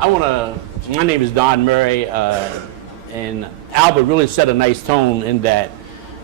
My name is Don Murray, and Albert really set a nice tone in that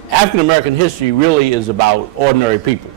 African American history really is about ordinary people.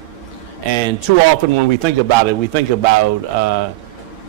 And too often when we think about it, we think about,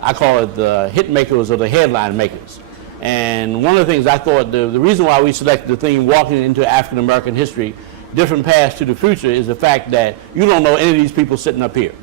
I call it the hit makers or the headline makers. And one of the things I thought, the reason why we selected the theme, Walking into African American History, Different Paths to the Future, is the fact that you don't know any of these people sitting up here.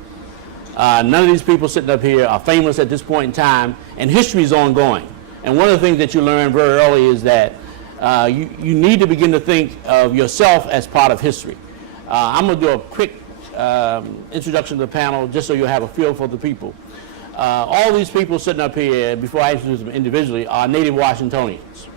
None of these people sitting up here are famous at this point in time, and history is ongoing. And one of the things that you learn very early is that you need to begin to think of yourself as part of history. I'm going to do a quick introduction to the panel just so you'll have a feel for the people. All these people sitting up here, before I introduce them individually, are native Washingtonians.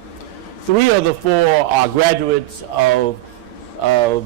3 of the 4 are graduates of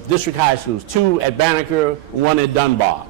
district high schools, 2 at Banneker, 1 at Dunbar.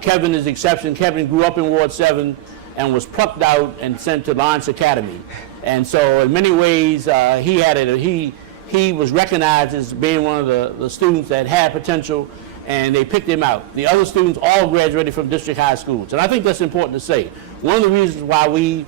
Kevin is the exception. Kevin grew up in Ward 7 and was plucked out and sent to Lawrence Academy. And so in many ways, he was recognized as being one of the students that had potential, and they picked him out. The other students all graduated from district high schools. And I think that's important to say. One of the reasons why we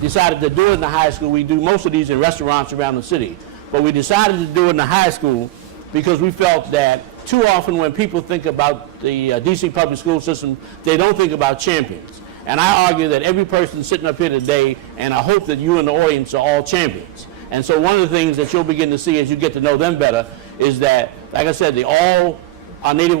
decided to do it in the high school, we do most of these in restaurants around the city, but we decided to do it in the high school because we felt that too often when people think about the DC public school system, they don't think about champions. And I argue that every person sitting up here today, and I hope that you in the audience are all champions. And so one of the things that you'll begin to see as you get to know them better is that, like I said, they all are native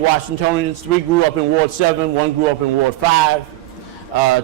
Washingtonians. 3 grew up in Ward 7, 1 grew up in Ward 5.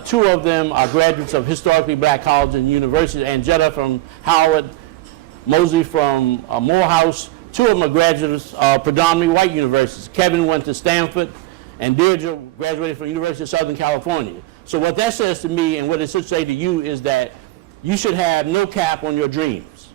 2 of them are graduates of historically black colleges and universities, Angetta from Howard, Mossi from Morehouse. 2 of them are graduates of predominantly white universities. Kevin went to Stanford, and Deidre graduated from the University of Southern California. So what that says to me, and what it should say to you, is that you should have no cap on your dreams.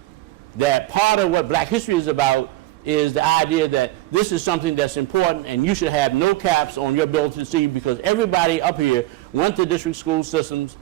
That part of what black history is about is the idea that this is something that's important, and you should have no caps on your ability to see, because everybody up here went to district school systems,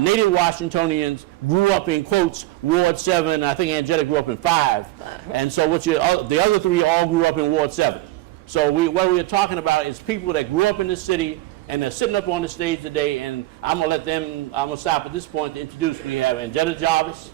native Washingtonians, grew up in, quotes, Ward 7, I think Angetta grew up in 5, and so the other 3 all grew up in Ward 7. So what we're talking about is people that grew up in the city, and they're sitting up on the stage today, and I'm going to stop at this point to introduce. We have Deidre Jarvis,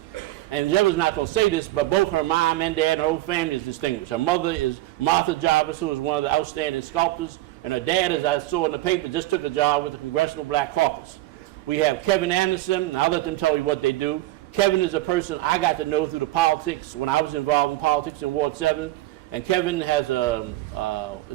and Deidre's not going to say this, but both her mom and dad and her whole family is distinguished. Her mother is Martha Jarvis, who is one of the outstanding sculptors, and her dad, as I saw in the paper, just took a job with the Congressional Black Caucus. We have Kevin Anderson, and I'll let them tell you what they do. Kevin is a person I got to know through the politics when I was involved in politics in Ward 7, and Kevin is a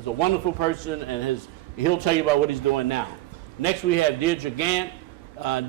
wonderful person, and he'll tell you about what he's doing now. Next we have Deidre Gantt.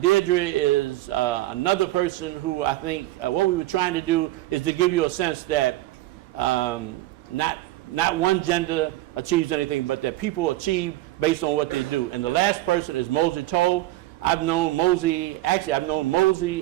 Deidre is another person who I think what we were trying to do is to give you a sense that not one gender achieves anything, but that people achieve based on what they do. And the last person is Mossi Tull. I've known Mossi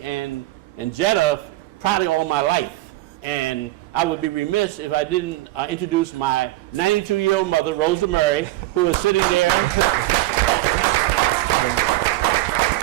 and Jetta probably all my life. And I would be remiss if I didn't introduce my 92-year-old mother, Rosa Murray, who is sitting there.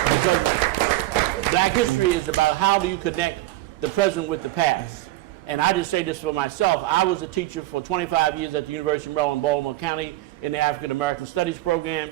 Because black history is about how do you connect the present with the past. And I just say this for myself. I was a teacher for 25 years at the University of Maryland, Baltimore County in the African American Studies program.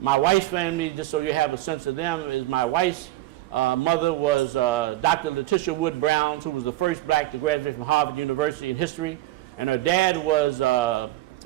My wife's family, just so you have a sense of them, is my wife's mother was Dr. Letitia Wood Brown, who was the first black to graduate from Harvard University in history. And her dad was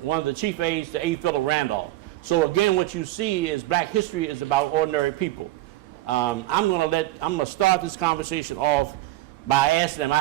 one of the chief aides to A. Philip Randolph. So again, what you see is black history is about ordinary people. I'm going to start this conversation off by asking them.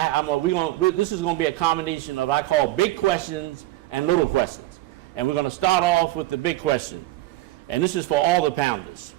This is going to be a combination of I call big questions and little questions. And we're going to start off with the big question. And this is for all the panelists.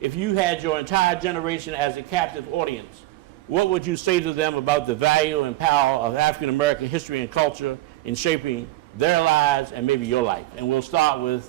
If you had your entire generation as a captive audience, what would you say to them about the value and power of African American history and culture in shaping their lives and maybe your life? And we'll start with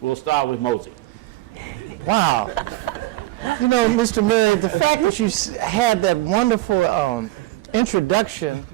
Mossi. Wow. You know, Mr. Murray, the fact that you had that wonderful introduction,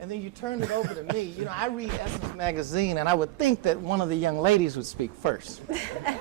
and then you turned it over to me. You know, I read Essence magazine, and I would think that one of the young ladies would speak first.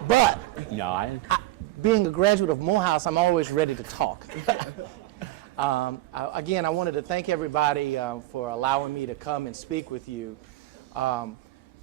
But no, being a graduate of Morehouse, I'm always ready to talk. Again, I wanted to thank everybody for allowing me to come and speak with you.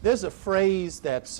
There's a phrase that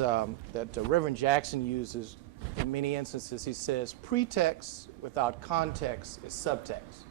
Reverend Jackson uses in many instances, he says, pretext without context is subtext.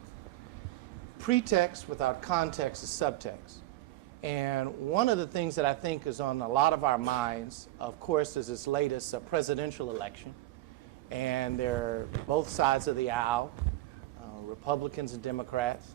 Pretext without context is subtext. And one of the things that I think is on a lot of our minds, of course, is this latest presidential election. And they're both sides of the aisle, Republicans and Democrats.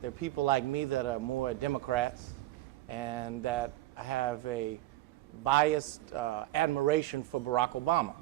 There are people like me that are more Democrats and that have a biased admiration for Barack Obama.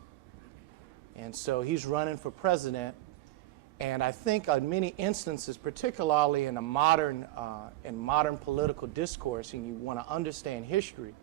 And so he's running for president. And I think in many instances, particularly in a modern political discourse, and you want to understand history,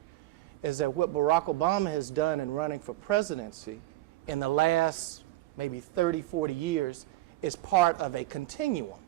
is that what Barack Obama has done in running for presidency in the last maybe 30, 40 years is part of a continuum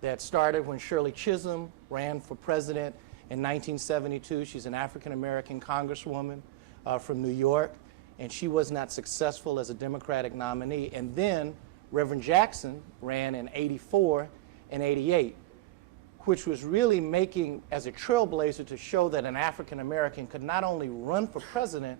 that started when Shirley Chisholm ran for president in 1972. She's an African-American congresswoman from New York, and she was not successful as a Democratic nominee. And then Reverend Jackson ran in 84 and 88, which was really making as a trailblazer to show that an African-American could not only run for president,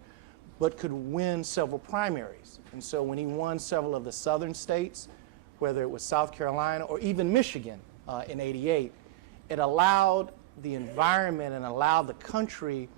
but could win several primaries. And so when he won several of the southern states, whether it was South Carolina or even Michigan in 88, it allowed the environment and allowed the country,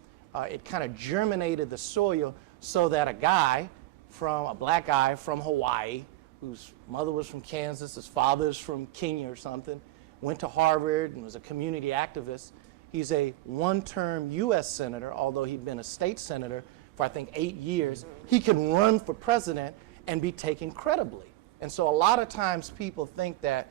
it kind of germinated the soil so that a black guy from Hawaii, whose mother was from Kansas, his father's from Kenya or something, went to Harvard and was a community activist. He's a one-term U.S. senator, although he'd been a state senator for I think 8 years. He can run for president and be taken credibly. And so a lot of times people think that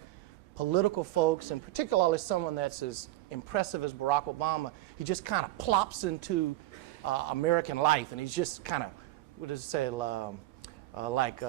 political folks, and particularly someone that's as impressive as Barack Obama, he just kind of plops into American life, and he's just kind of, what does it say, like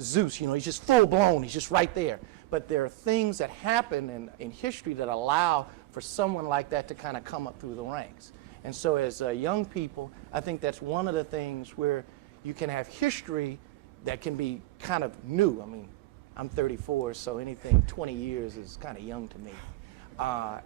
Zeus, you know, he's just full blown, he's just right there. But there are things that happen in history that allow for someone like that to kind of come up through the ranks. And so as young people, I think that's one of the things where you can have history that can be kind of new. I mean, I'm 34, so anything 20 years is kind of young to me.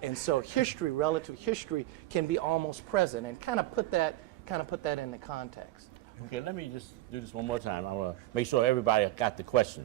And so history, relative history, can be almost present, and kind of put that into context. Okay, let me just do this one more time. I want to make sure everybody got the question.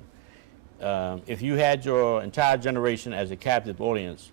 If you had your entire generation as a captive audience,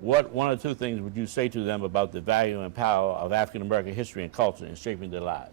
what one or two things would you say to them about the value and power of African American history and culture in shaping their lives?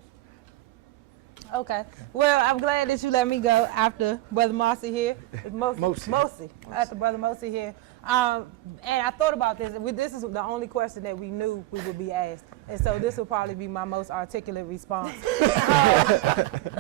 Okay. Well, I'm glad that you let me go after Brother Mossi here. It's Mossi. After Brother Mossi here. And I thought about this. This is the only question that we knew we would be asked. And so this will probably be my most articulate response.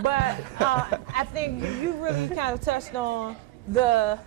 But I think you really kind of touched on the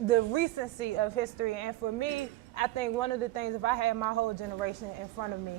recency of history. And for me, I think one of the things, if I had my whole generation in front of me,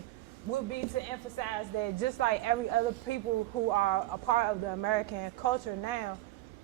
would be to emphasize that just like every other people who are a part of the American culture now,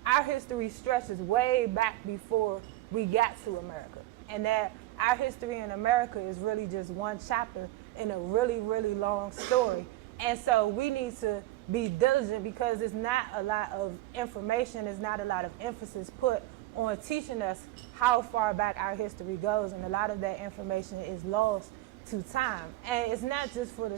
our history stretches way back before we got to America. And that our history in America is really just one chapter in a really, really long story. And so we need to be diligent because it's not a lot of information, it's not a lot of emphasis put on teaching us how far back our history goes, and a lot of that information is lost to time. And it's not just for the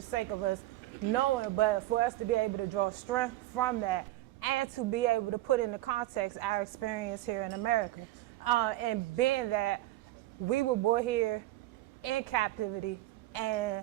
sake of us knowing, but for us to be able to draw strength from that and to be able to put into context our experience here in America. And being that we were born here in captivity, and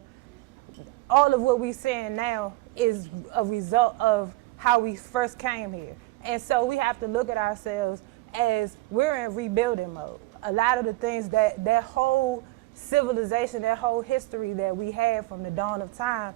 all of what we're seeing now is a result of how we first came here. And so we have to look at ourselves as we're in rebuilding mode. A lot of the things that whole civilization, that whole history that we had from the dawn of time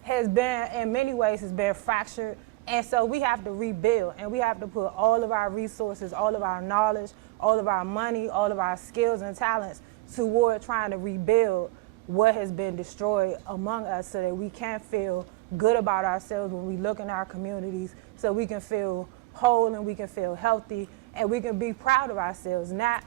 has been, in many ways, has been fractured. And so we have to rebuild, and we have to put all of our resources, all of our knowledge, all of our money, all of our skills and talents toward trying to rebuild what has been destroyed among us so that we can feel good about ourselves when we look in our communities, so we can feel whole and we can feel healthy and we can be proud of ourselves, not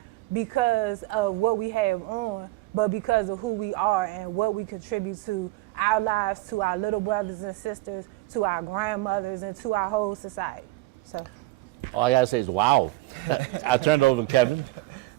because of what we have on, but because of who we are and what we contribute to our lives, to our little brothers and sisters, to our grandmothers, and to our whole society. So, all I gotta say is wow. I'll turn it over to Kevin.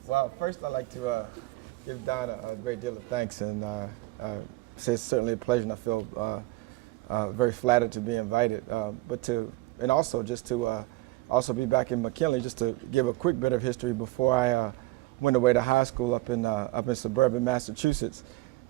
Well, first I'd like to give Don a great deal of thanks, and say it's certainly a pleasure, and I feel very flattered to be invited. And also just to also be back in McKinley. Just to give a quick bit of history, before I went away to high school up in suburban Massachusetts,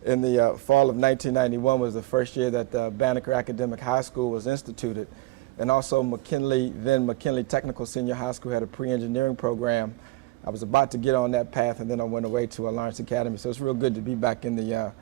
in the fall of 1991 was the first year that Banneker Academic High School was instituted. And also McKinley, then McKinley Technical Senior High School, had a pre-engineering program. I was about to get on that path, and then I went away to Lawrence Academy. So it's real good to be back in the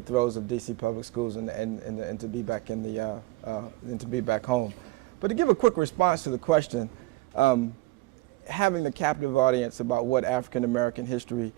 throes of DC public schools and to be back and to be back home. But to give a quick response to the question, having the captive audience about what African American history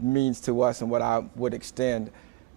means to us and what I would extend,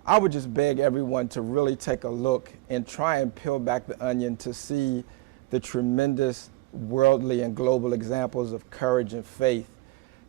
I would just beg everyone to really take a look and try and peel back the onion to see the tremendous worldly and global examples of courage and faith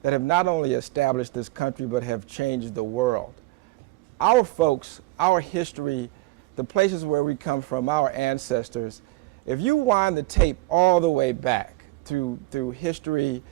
that have not only established this country but have changed the world. Our folks, our history, the places where we come from, our ancestors, if you wind the tape all the way back through history,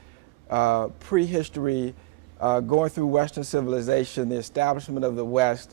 prehistory, going through Western civilization, the establishment of the West,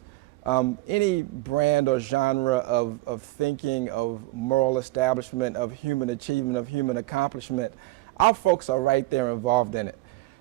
any brand or genre of thinking, of moral establishment, of human achievement, of human accomplishment, our folks are right there involved in it.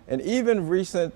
And even recent,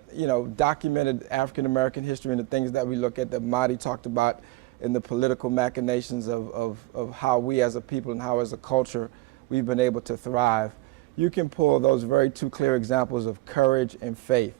documented African American history and the things that we look at that Madi talked about in the political machinations of how we as a people and how as a culture we've been able to thrive, you can pull those very two clear examples of courage and faith.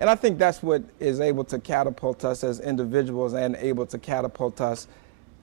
And I think that's what is able to catapult us as individuals and able to catapult us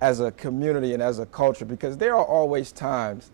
as a community and as a culture, because there are always times,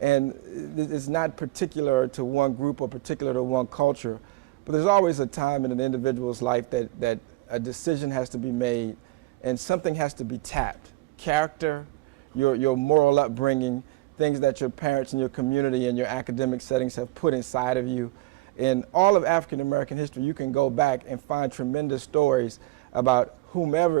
and it's not particular to one group or particular to one culture, but there's always a time in an individual's life that a decision has to be made and something has to be tapped. Character, your moral upbringing, things that your parents and your community and your academic settings have put inside of you. In all of African American history, you can go back and find tremendous stories about whomever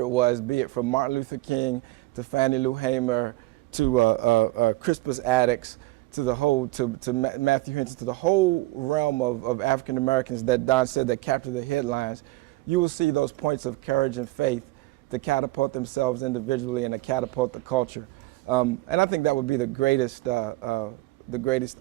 it was, be it from Martin Luther King to Fannie Lou Hamer to Crispus Attucks to Matthew Henson, to the whole realm of African Americans that Don said that captured the headlines. You will see those points of courage and faith to catapult themselves individually and to catapult the culture. And I think that would be the greatest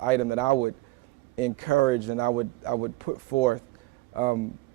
item that I would encourage and I would put forth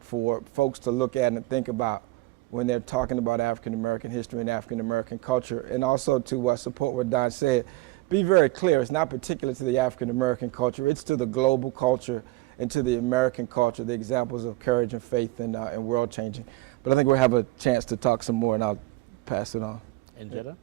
for folks to look at and think about when they're talking about African American history and African American culture. And also to support what Don said, be very clear, it's not particular to the African American culture, it's to the global culture and to the American culture, the examples of courage and faith and world changing. But I think we'll have a chance to talk some more and I'll pass it on. And Jetta?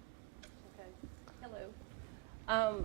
Okay. Hello.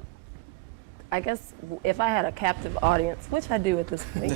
I guess if I had a captive audience, which I do at this point,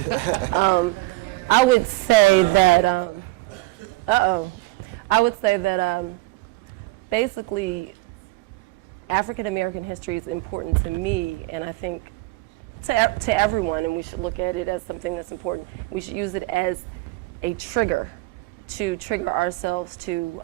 I would say that, basically African American history is important to me, and I think to everyone, and we should look at it as something that's important. We should use it as a trigger to trigger ourselves to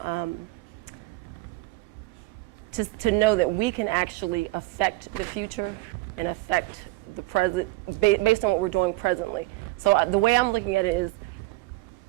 know that we can actually affect the future and affect the present based on what we're doing presently. So the way I'm looking at it is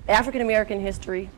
African American history,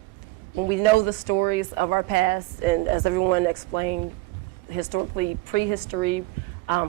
when we know the stories of our past, and as everyone explained, historically, prehistory,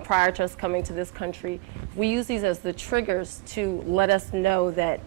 prior to us coming to this country, we use these as the triggers to let us know that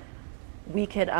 we could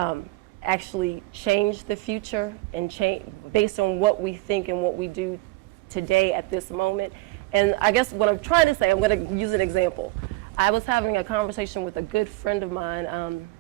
actually change the future and change based on what we think and what we do today at this moment. And I guess what I'm trying to say, I'm going to use an example. I was having a conversation with a good friend of mine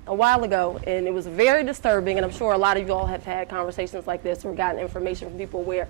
a while ago, and it was very disturbing, and I'm sure a lot of you all have had conversations like this or gotten information from people where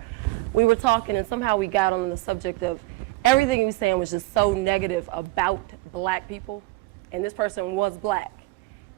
we were talking and somehow we got on the subject of everything he was saying was just so negative about black people, and this person was black,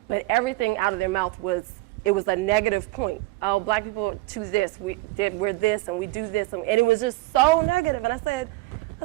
but everything out of their mouth was, it was a negative point. Oh, black people do this, we're this, and we do this, and it was just so negative. And I said,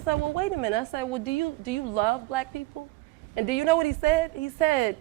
well, wait a minute. I said, well, do you love black people? And do you know what he said? He said,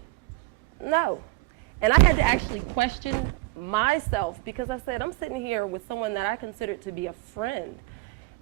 no. And I had to actually question myself, because I said, I'm sitting here with someone that I considered to be a friend,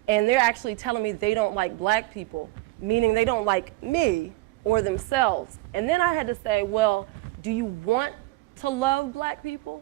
and they're actually telling me they don't like black people, meaning they don't like me or themselves. And then I had to say, well, do you want to love black people?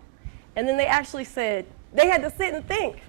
And then they actually said, they had to sit and think.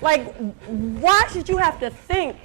Like, why should you have to think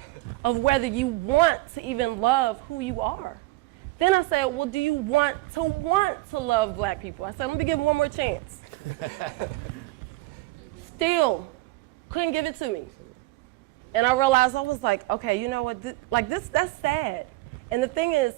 of whether you want to even love who you are? Then I said, well, do you want to love black people? I said, let me give him one more chance. Still couldn't give it to me. And I realized, I was like, okay, you know what, that's sad. And the thing is,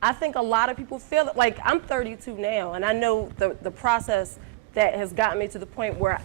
I think a lot of people feel that, like, I'm 32 now, and I know the process that has gotten me to the point where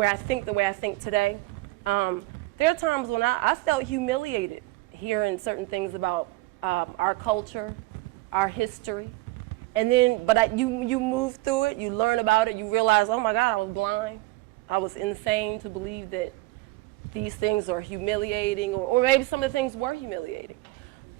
I think the way I think today. There are times when I felt humiliated hearing certain things about our culture, our history. And then, you move through it, you learn about it, you realize, oh my God, I was blind. I was insane to believe that these things are humiliating, or maybe some of the things were humiliating.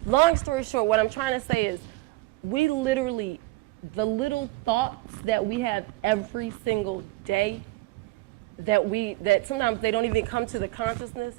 Long story short, what I'm trying to say is, we literally, the little thoughts that we have every single day, that sometimes they don't even come to the consciousness,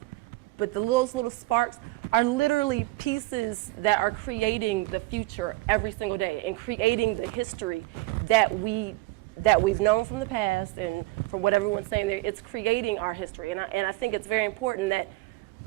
but those little sparks are literally pieces that are creating the future every single day and creating the history that we've known from the past, and from what everyone's saying there, it's creating our history. And I think it's very important that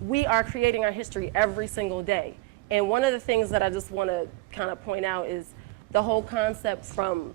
we are creating our history every single day. And one of the things that I just want to kind of point out is the whole concept from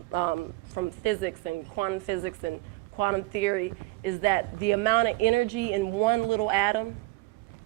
physics and quantum physics and quantum theory is that the amount of energy in one little atom,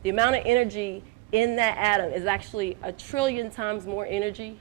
the amount of energy in that atom is actually 1 trillion times more energy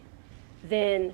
than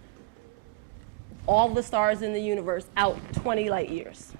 all the stars in the universe out 20 light years.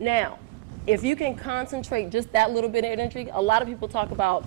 Now, if you can concentrate just that little bit of energy, a lot of people talk about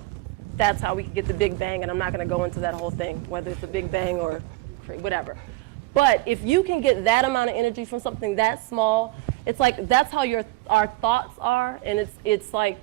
that's how we can get the Big Bang, and I'm not going to go into that whole thing, whether it's the Big Bang or whatever. But if you can get that amount of energy from something that small, it's like that's how our thoughts are, and it's like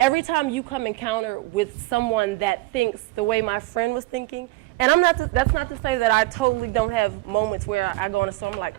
every time you come encounter with someone that thinks the way my friend was thinking, and that's not to say that I totally don't have moments where I go in a store, I'm like,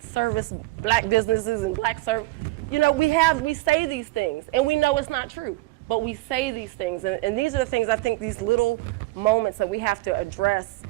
service black businesses and black service. You know, we say these things, and we know it's not true, but we say these things, and these are the things I think, these little moments that we have to address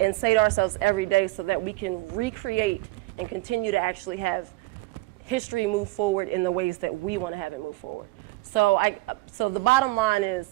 and say to ourselves every day so that we can recreate and continue to actually have history move forward in the ways that we want to have it move forward. So the bottom line is,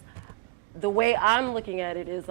the way I'm looking at it is,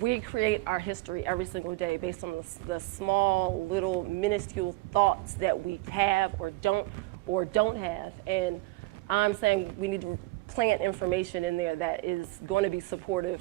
we create our history every single day based on the small, little, minuscule thoughts that we have or don't have. And I'm saying we need to plant information in there that is going to be supportive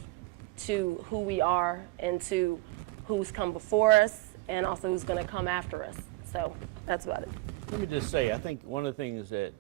to who we are and to who's come before us and also who's going to come after us. So that's about it. Let me just say, I think one of the things that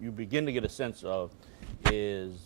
you begin to get a sense of is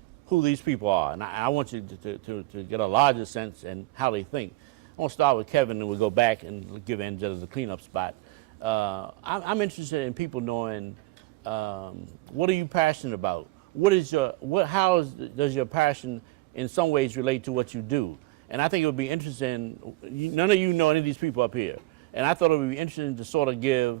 who these people are. And I want you to get a larger sense in how they think. I want to start with Kevin, and we'll go back and give Angela the cleanup spot. I'm interested in people knowing what are you passionate about? Does your passion in some ways relate to what you do? And I think it would be interesting, none of you know any of these people up here, and I thought it would be interesting to sort of give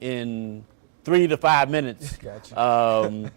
in 3 to 5 minutes Gotcha.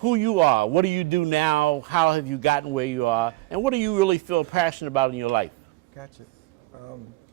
who you are, what do you do now, how have you gotten where you are, and what do you really feel passionate about in your life? Gotcha.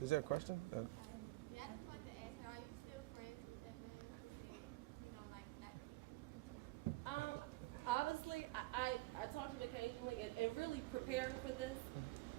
Is there a question? Yeah, I just wanted to ask her, are you still friends with that man who said, you know, like that? Honestly, I talk to him occasionally, and really preparing for this,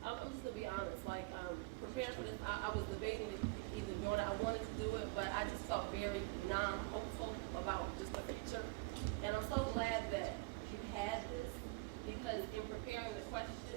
I'm just gonna be honest, like, preparing for this, I was debating either doing it, I wanted to do it, but I just felt very non-hopeful about just the future. And I'm so glad that you had this, because in preparing the question,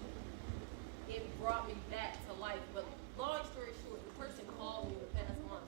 it brought me back to life. But long story short, the person called me the past month,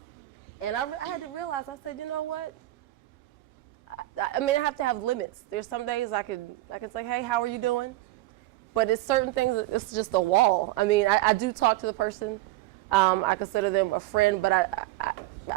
and I had to realize, I said, you know what? I mean, I have to have limits. There's some days I can say, hey, how are you doing? But it's certain things, it's just a wall. I mean, I do talk to the person. I consider them a friend, but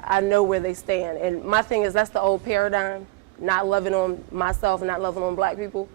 I know where they stand. And my thing is, that's the old paradigm, not loving on myself, not loving on black people.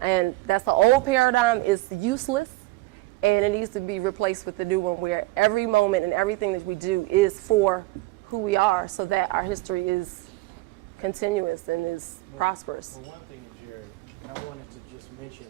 And that's the old paradigm, is useless, and it needs to be replaced with the new one where every moment and everything that we do is for who we are, so that our history is continuous and is prosperous. Well, one thing, Njeri, and I wanted to just mention,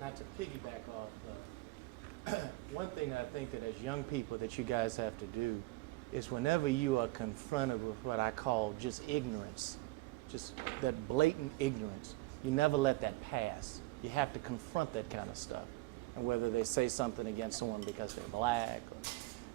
not to piggyback off, one thing I think that as young people that you guys have to do is whenever you are confronted with what I call just ignorance, just that blatant ignorance, you never let that pass. You have to confront that kind of stuff. And whether they say something against someone because they're black, or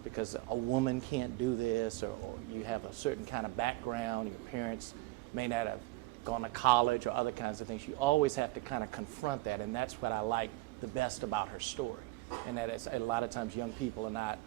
because a woman can't do this, or you have a certain kind of background, your parents may not have gone to college or other kinds of things, you always have to kind of confront that, and that's what I like the best about her story. And that is, a lot of times young people are not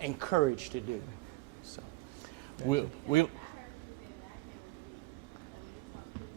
encouraged to do. So, We'll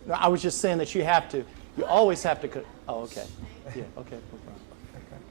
no, I was just saying that you always have to, oh, okay. Yeah, okay, no problem.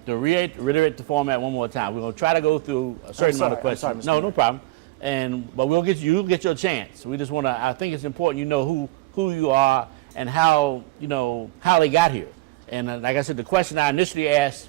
to reiterate the format one more time. We're going to try to go through a certain amount of I'm questions. sorry, Mr. No, Mayor. no problem. But you'll get your chance. We just want to, I think it's important you know who you are and how they got here. And like I said, the question I initially asked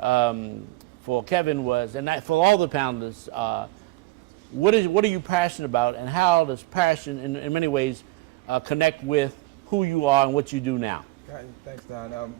for Kevin was, and for all the panelists, what are you passionate about, and how does passion in many ways connect with who you are and what you do now? Thanks, Don.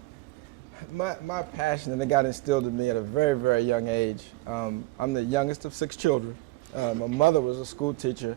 My passion, and it got instilled in me at a very, very young age. I'm the youngest of 6 children. My mother was a school teacher.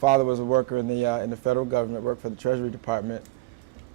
Father was a worker in the federal government, worked for the Treasury Department.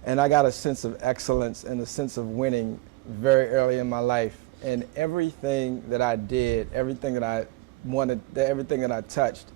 And I got a sense of excellence and a sense of winning very early in my life. And everything that I did, everything that I wanted, everything that I touched,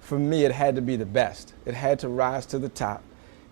for me, it had to be the best. It had to rise to the top.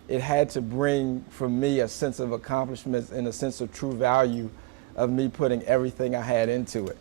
It had to bring, for me, a sense of accomplishment and a sense of true value of me putting everything I had into it.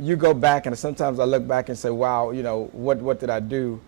You go back, and sometimes I look back and say, wow, what did I do?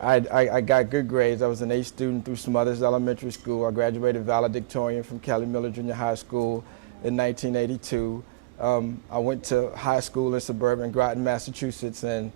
I got good grades. I was an A student through Smothers Elementary School. I graduated valedictorian from Kelly Miller Junior High School in 1982. I went to high school in suburban Groton, Massachusetts, and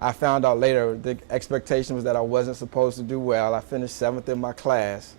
I found out later the expectation was that I wasn't supposed to do well. I finished 7th in my class,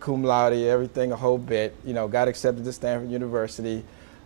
cum laude, everything, a whole bit, got accepted to Stanford University.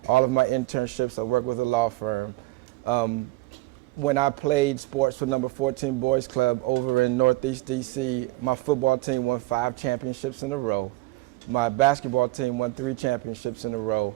All of my internships, I worked with a law firm. When I played sports for number 14 Boys Club over in Northeast DC, my football team won 5 championships in a row. My basketball team won 3 championships in a row.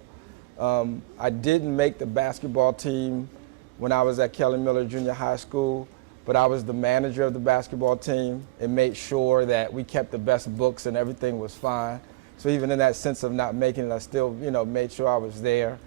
I didn't make the basketball team when I was at Kelly Miller Junior High School, but I was the manager of the basketball team and made sure that we kept the best books and everything was fine. So even in that sense of not making it, I still, made sure I was there.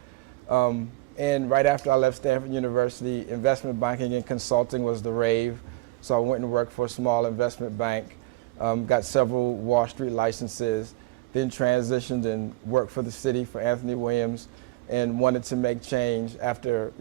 And right after I left Stanford University, investment banking and consulting was the rave. So I went and worked for a small investment bank, got several Wall Street licenses, then transitioned and worked for the city for Anthony Williams, and wanted to make change after,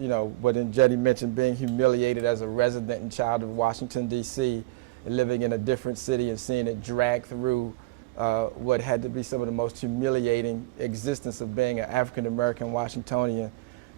what Njeri mentioned, being humiliated as a resident and child of Washington, D.C., and living in a different city and seeing it drag through what had to be some of the most humiliating existence of being an African-American Washingtonian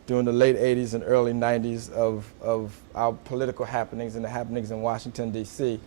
during the late 80s and early 90s of our political happenings and the happenings in Washington, D.C.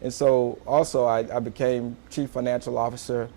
And so also I became chief financial officer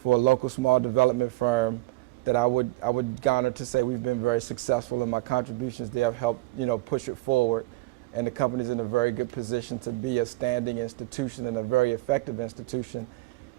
for a local small development firm that I would garner to say we've been very successful, and my contributions there have helped, push it forward. And the company's in a very good position to be a standing institution and a very effective institution.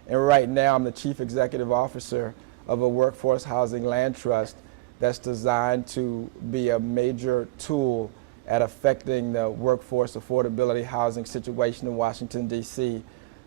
And right now I'm the chief executive officer of a workforce housing land trust that's designed to be a major tool at affecting the workforce affordability housing situation in Washington, D.C.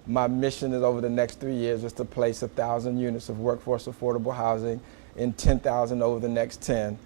My mission is over the next 3 years is to place 1,000 units of workforce affordable housing and 10,000 over the next 10.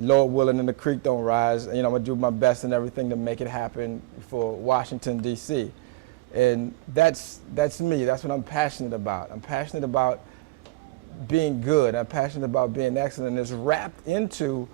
Lord willing and the creek don't rise, I'm gonna do my best and everything to make it happen for Washington, D.C. And that's me, that's what I'm passionate about. I'm passionate about being good. I'm passionate about being excellent. It's wrapped into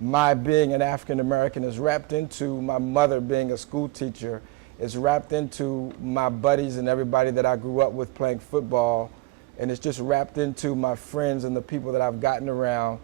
my being an African American. It's wrapped into my mother being a school teacher. It's wrapped into my buddies and everybody that I grew up with playing football. And it's just wrapped into my friends and the people that I've gotten around,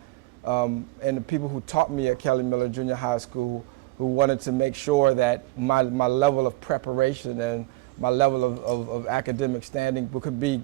and the people who taught me at Kelly Miller Junior High School, who wanted to make sure that my level of preparation and my level of academic standing could be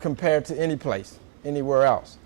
compared to any place, anywhere else.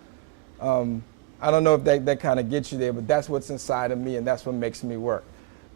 I don't know if that kind of gets you there, but that's what's inside of me, and that's what makes me work.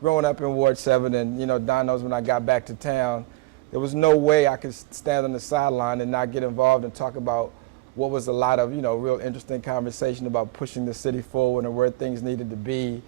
Growing up in Ward 7, and Don knows when I got back to town, there was no way I could stand on the sideline and not get involved and talk about what was a lot of, real interesting conversation about pushing the city forward and where things needed to be,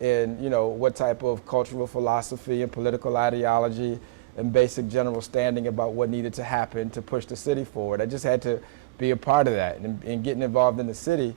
and, what type of cultural philosophy and political ideology and basic general standing about what needed to happen to push the city forward. I just had to be a part of that, and getting involved in the city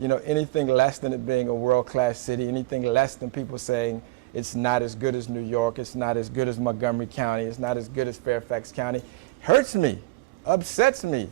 You know, anything less than it being a world-class city, anything less than people saying it's not as good as New York, it's not as good as Montgomery County, it's not as good as Fairfax County, hurts me, upsets me.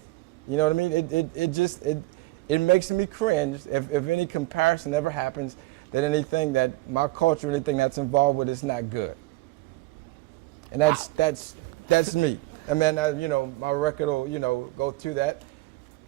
You know what I mean? It makes me cringe if any comparison ever happens that anything that my culture, anything that's involved with is not good. And that's me. I mean, you know, my record will, you know, go through that.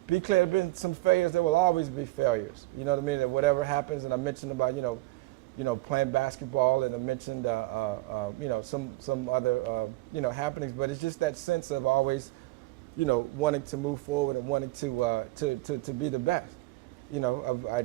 Be clear, there have been some failures. There will always be failures. You know what I mean? That whatever happens, and I mentioned about, you know, playing basketball, and I mentioned, you know, some other, you know, happenings. But it's just that sense of always, you know, wanting to move forward and wanting to be the best. You know, I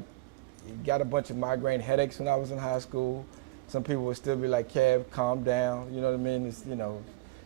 got a bunch of migraine headaches when I was in high school. Some people would still be like, Kev, calm down. You know what I mean? It's, you know,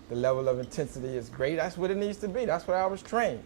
the level of intensity is great. That's what it needs to be. That's what I was trained.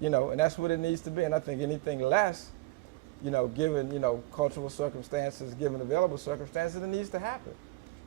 You know, and that's what it needs to be. And I think anything less, you know, given, you know, cultural circumstances, given available circumstances, it needs to happen.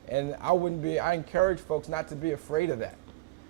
And I encourage folks not to be afraid of that.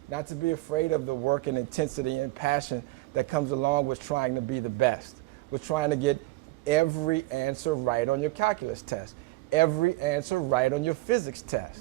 Not to be afraid of the work and intensity and passion that comes along with trying to be the best, with trying to get every answer right on your calculus test, every answer right on your physics test,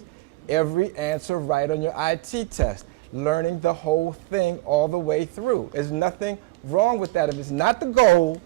every answer right on your IT test, learning the whole thing all the way through. There's nothing wrong with that. If it's not the goal,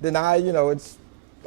then you know, it's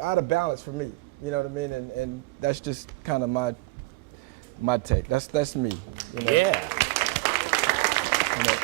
out of balance for me. You know what I mean? And that's just kind of my take. That's me. You know? Yeah. You know?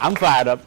I'm fired up.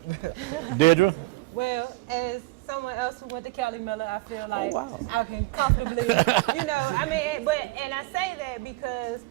Deidre? Well, as someone else who went to Kelly Miller, I feel like wow. I can comfortably, you know, I mean, and I say that because,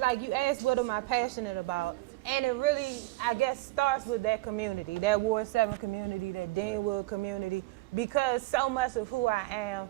like you asked, what am I passionate about? And it really, I guess, starts with that community, that Ward 7 community, that Deanwood community, because so much of who I am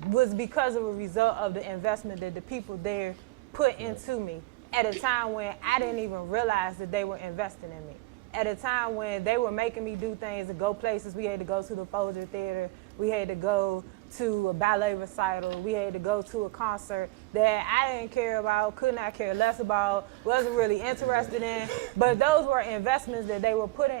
was because of a result of the investment that the people there put into me at a time when I didn't even realize that they were investing in me. At a time when they were making me do things and go places. We had to go to the Folger Theater. We had to go to a ballet recital. We had to go to a concert that I didn't care about, could not care less about, wasn't really interested in. But those were investments that they were putting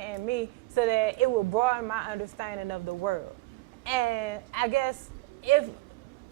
in me so that it would broaden my understanding of the world. And I guess if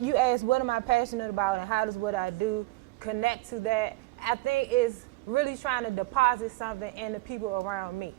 you ask what am I passionate about and how does what I do connect to that, I think it's really trying to deposit something in the people around me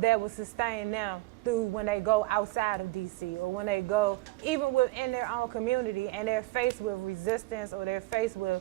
that will sustain them through when they go outside of DC or when they go even within their own community and they're faced with resistance or they're faced with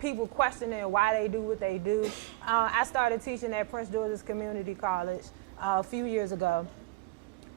people questioning why they do what they do. I started teaching at Prince George's Community College a few years ago.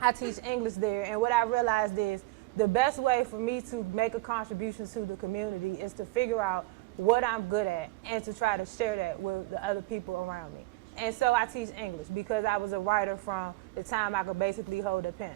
I teach English there, and what I realized is the best way for me to make a contribution to the community is to figure out what I'm good at and to try to share that with the other people around me. And so I teach English because I was a writer from the time I could basically hold a pen.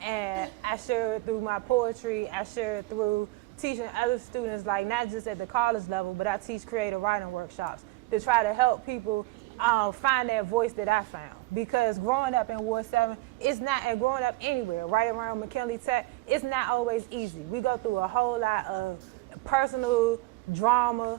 And I share it through my poetry, I share it through teaching other students, like not just at the college level, but I teach creative writing workshops to try to help people find that voice that I found. Because growing up in Ward 7, it's not, and growing up anywhere, right around McKinley Tech, it's not always easy. We go through a whole lot of personal drama,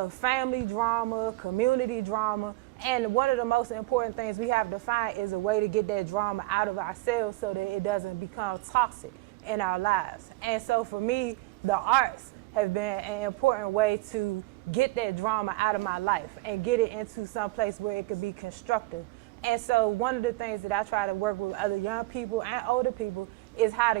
family drama, community drama, and one of the most important things we have to find is a way to get that drama out of ourselves so that it doesn't become toxic in our lives. And so for me, the arts have been an important way to get that drama out of my life and get it into some place where it could be constructive. And so one of the things that I try to work with other young people and older people is how to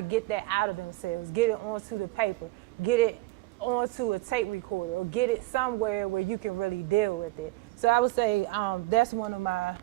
get that out of themselves, get it onto the paper, get it onto a tape recorder, or get it somewhere where you can really deal with it. So I would say that's one of my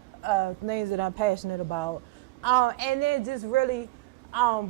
things that I'm passionate about. And then just really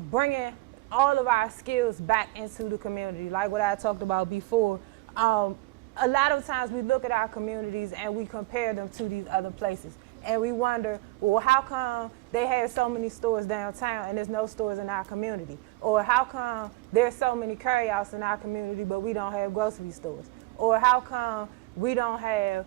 bringing all of our skills back into the community, like what I talked about before. A lot of times we look at our communities and we compare them to these other places. And we wonder, well, how come they have so many stores downtown and there's no stores in our community? Or how come there's so many carryouts in our community but we don't have grocery stores? Or how come we don't have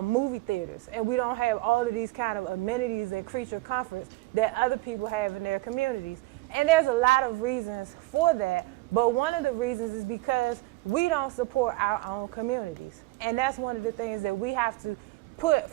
movie theaters and we don't have all of these kind of amenities and creature comforts that other people have in their communities? And there's a lot of reasons for that, but one of the reasons is because we don't support our own communities. And that's one of the things that we have to put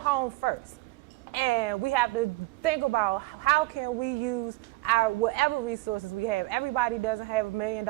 home first. And we have to think about how can we use our whatever resources we have. Everybody doesn't have $1 million.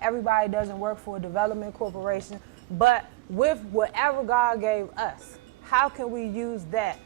Everybody doesn't work for a development corporation. But with whatever God gave us, how can we use that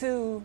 to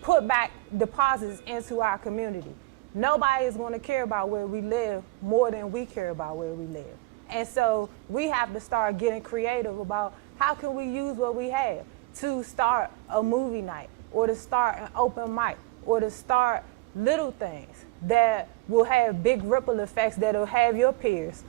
put back deposits into our community? Nobody is going to care about where we live more than we care about where we live. And so we have to start getting creative about how can we use what we have to start a movie night, or to start an open mic, or to start little things that will have big ripple effects that will have your peers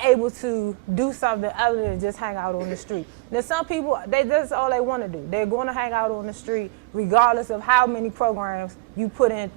able to do something other than just hang out on the street. Now some people, that's all they want to do. They're going to hang out on the street regardless of how many programs you put in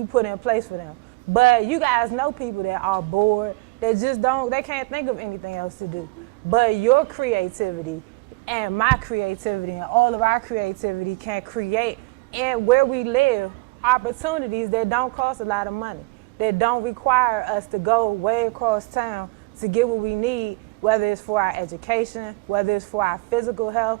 place for them. But you guys know people that are bored, that just they can't think of anything else to do. But your creativity and my creativity and all of our creativity can create, and where we live, opportunities that don't cost a lot of money, that don't require us to go way across town to get what we need, whether it's for our education, whether it's for our physical health,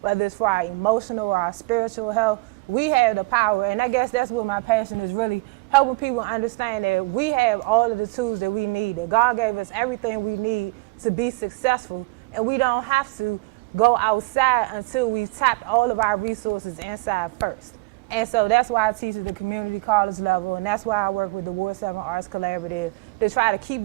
whether it's for our emotional or our spiritual health. We have the power, and I guess that's what my passion is, really helping people understand that we have all of the tools that we need, that God gave us everything we need to be successful, and we don't have to go outside until we've tapped all of our resources inside first. And so that's why I teach at the community college level, and that's why I work with the Ward 7 Arts Collaborative, to try to keep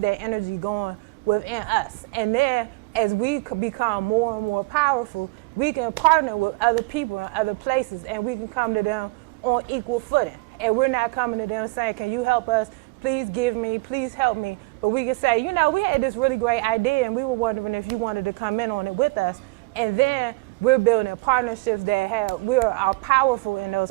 that energy going within us. And then as we become more and more powerful, we can partner with other people in other places, and we can come to them on equal footing. And we're not coming to them saying, can you help us? Please give me, please help me. But we can say, you know, we had this really great idea, and we were wondering if you wanted to come in on it with us. And then we're building partnerships that are powerful in those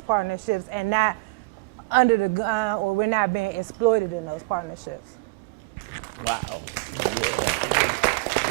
partnerships, and not under the gun, or we're not being exploited in those partnerships. Wow.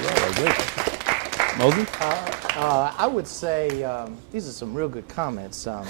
Yeah, Mossi? I would say these are some real good comments. I'm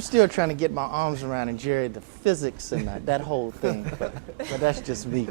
still trying to get my arms around, and Njeri, the physics and that whole thing, but that's just me.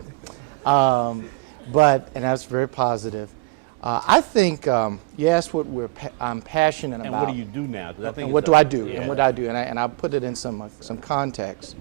And that's very positive. I think you asked what I'm passionate about. And what do you do now? 'Cause I think and what do I do? Yeah. And what I do, and I'll put it in some context.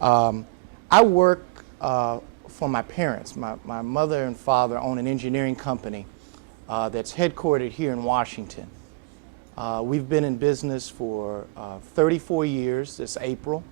I work for my parents. My mother and father own an engineering company that's headquartered here in Washington. We've been in business for 34 years this April,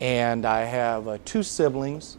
and I have 2 siblings.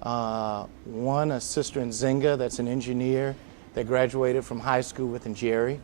One, a sister Nzinga, that's an engineer that graduated from high school with Njeri.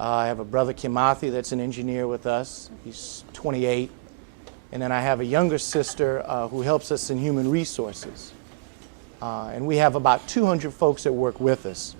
I have a brother Kimathi that's an engineer with us. He's 28. And then I have a younger sister who helps us in human resources. And we have about 200 folks that work with us.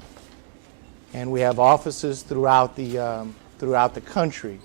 And we have offices throughout the country.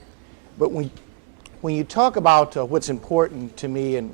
But when you talk about what's important to me and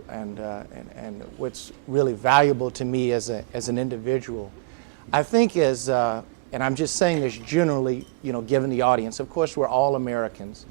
what's really valuable to me as an individual, I think and I'm just saying this generally, you know, given the audience. Of course, we're all Americans.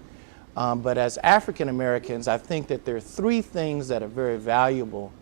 But as African Americans, I think that there are 3 things that are very valuable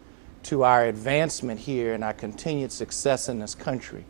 to our advancement here and our continued success in this country.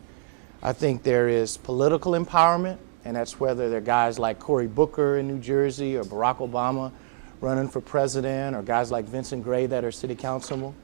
I think there is political empowerment, and that's whether they're guys like Cory Booker in New Jersey, or Barak Obama running for president, or guys like Vincent Gray that are city councilmen.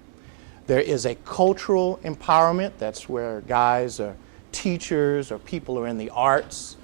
There is a cultural empowerment. That's where guys are teachers or people are in the arts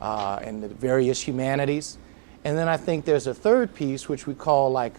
and the various humanities. And then I think there's a third piece, which we call like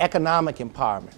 economic empowerment,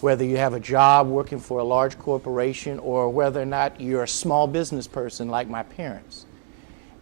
whether you have a job working for a large corporation or whether or not you're a small business person like my parents.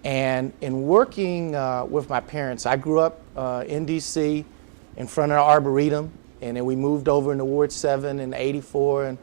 And in working with my parents, I grew up in D.C. in front of the Arboretum, and then we moved over into Ward 7 in '84 and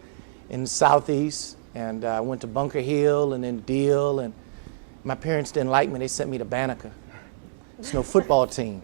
in the Southeast, and I went to Bunker Hill and then Deal, and my parents didn't like me. They sent me to Banneker. It's no football team.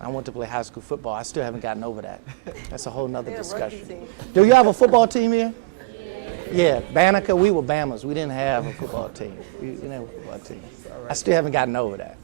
I want to play high school football. I still haven't gotten over that. That's a whole nother discussion. Do you have a football team here? Yeah, Banneker, we were Bammers. We didn't have a football team. We didn't have a football team. I still haven't gotten over that.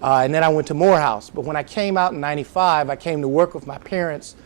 And then I went to Morehouse. But when I came out in '95, I came to work with my parents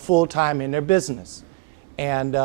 full-time in their business. And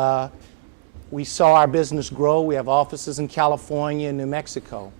we saw our business grow. We have offices in California and New Mexico.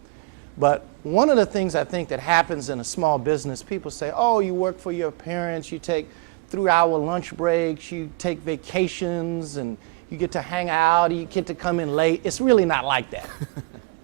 But one of the things I think that happens in a small business, people say, oh, you work for your parents, you take 3-hour lunch breaks, you take vacations, and you get to hang out, you get to come in late. It's really not like that.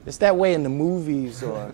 It's that way in the movies or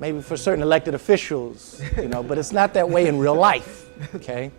maybe for certain elected officials, you know, but it's not that way in real life, okay?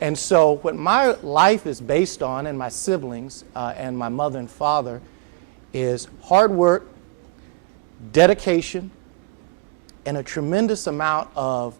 And so what my life is based on, and my siblings and my mother and father, is hard work, dedication, and a tremendous amount of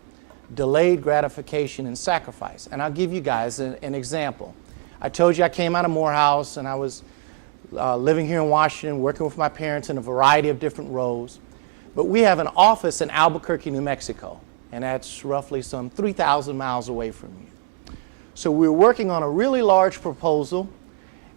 delayed gratification and sacrifice. And I'll give you guys an example. I told you I came out of Morehouse and I was living here in Washington, working with my parents in a variety of different roles. But we have an office in Albuquerque, New Mexico, and that's roughly some 3,000 miles away from you. So we were working on a really large proposal,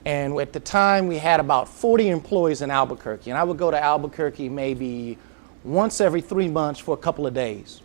and at the time we had about 40 employees in Albuquerque, and I would go to Albuquerque maybe once every 3 months for a couple of days.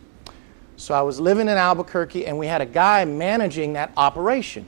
So I was living in Albuquerque, and we had a guy managing that operation.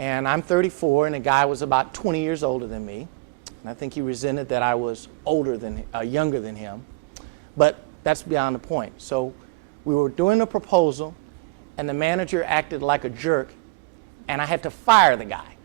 And I'm 34, and the guy was about 20 years older than me. And I think he resented that I was younger than him. But that's beyond the point. So we were doing a proposal, and the manager acted like a jerk, and I had to fire the guy.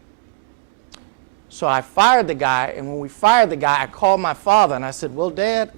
So I fired the guy, and when we fired the guy, I called my father, and I said, well, Dad,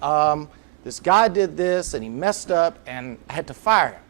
this guy did this, and he messed up, and I had to fire him.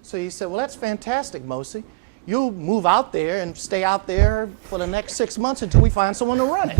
So he said, well, that's fantastic, Mossi. You'll move out there and stay out there for the next 6 months until we find someone to run it.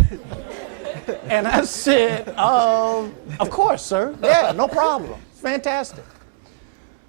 And I said, of course, sir. Yeah, no problem. Fantastic.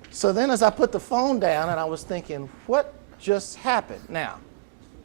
So then as I put the phone down and I was thinking, what just happened? Now,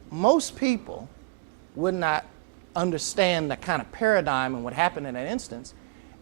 most people would not understand the kind of paradigm and what happened in that instance.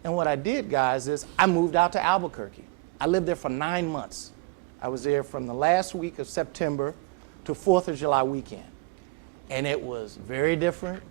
And what I did, guys, is I moved out to Albuquerque. I lived there for 9 months. I was there from the last week of September to 4th of July weekend. And it was very different.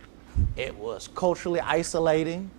It was culturally isolating.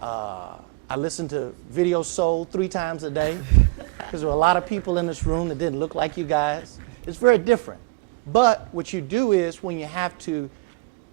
I listened to Video Soul 3 times a day because there were a lot of people in this room that didn't look like you guys. It's very different. But what you do is when you have to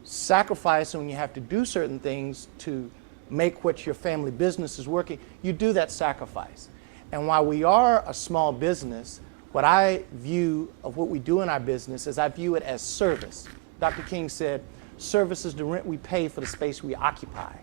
sacrifice and when you have to do certain things to make what your family business is working, you do that sacrifice. And while we are a small business, what I view of what we do in our business is I view it as service. Dr. King said, service is the rent we pay for the space we occupy.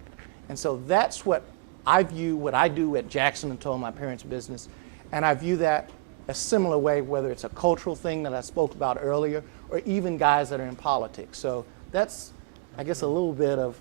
And so that's what I view what I do at Jackson and Tull, my parents' business. And I view that a similar way, whether it's a cultural thing that I spoke about earlier, or even guys that are in politics. So that's, I guess, a little bit of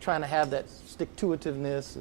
trying to have that stick-to-itiveness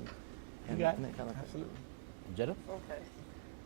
and that kind of thing. Jetta? Okay.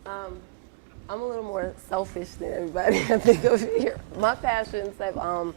I'm a little more selfish than everybody I think of here. My passions have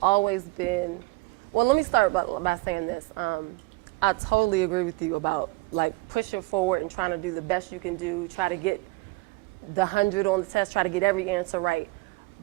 always been, well, let me start by saying this. I totally agree with you about like pushing forward and trying to do the best you can do, try to get the 100 on the test, try to get every answer right.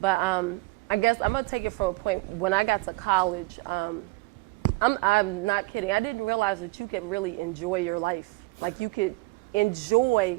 But I guess I'm gonna take it from a point, when I got to college, I'm not kidding, I didn't realize that you could really enjoy your life. Like you could enjoy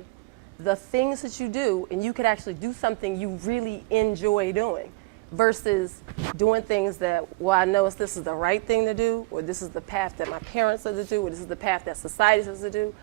the things that you do, and you could actually do something you really enjoy doing versus doing things that, well, I know this is the right thing to do, or this is the path that my parents said to do, or this is the path that society says to do.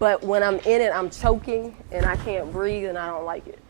But when I'm in it, I'm choking, and I can't breathe, and I don't like it.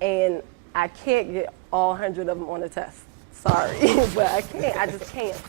And I can't get all 100 of them on the test. Sorry, but I can't. I just can't.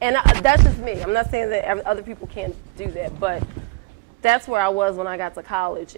And that's just me. I'm not saying that other people can't do that, but that's where I was when I got to college,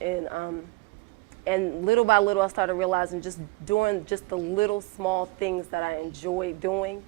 and little by little I started realizing just doing just the little small things that I enjoy doing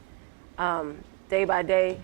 day by day.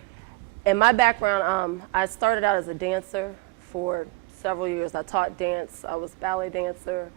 And my background, I started out as a dancer for several years. I taught dance. I was ballet dancer,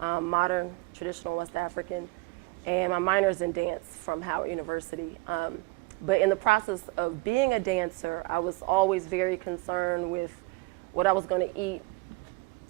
modern, traditional West African, and my minor is in dance from Howard University. But in the process of being a dancer, I was always very concerned with what I was going to eat.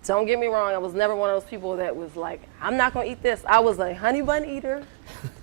Don't get me wrong, I was never one of those people that was like, I'm not going to eat this. I was a honey bun eater,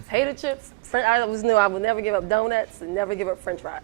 potato chips. I always knew I would never give up donuts and never give up French fries.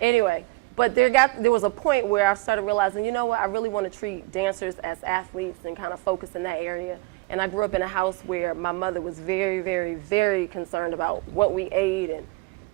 Anyway, but there was a point where I started realizing, you know what, I really want to treat dancers as athletes and kind of focus in that area. And I grew up in a house where my mother was very, very, very concerned about what we ate and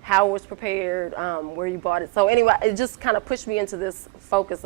how it was prepared, where you bought it. So anyway, it just kind of pushed me into this focus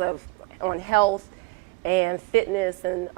on health and fitness. And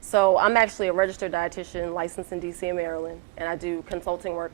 so I'm actually a registered dietitian licensed in DC and Maryland, and I do consulting work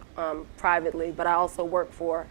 privately, but I also work for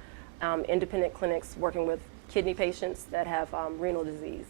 independent clinics working with kidney patients that have renal disease.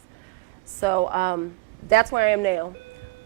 So that's where I am now.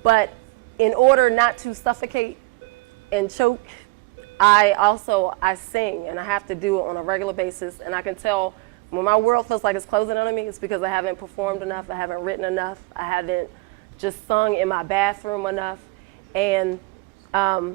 But in order not to suffocate and choke, I sing, and I have to do it on a regular basis. And I can tell when my world feels like it's closing on me, it's because I haven't performed enough, I haven't written enough, I haven't just sung in my bathroom enough. And I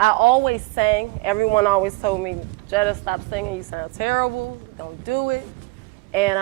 always sang. Everyone always told me, Jetta, stop singing, you sound terrible, don't do it. And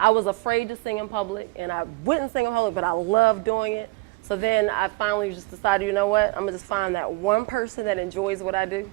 I was afraid to sing in public, and I wouldn't sing in public, but I loved doing it. So then I finally just decided, you know what, I'm gonna just find that one person that enjoys what I do.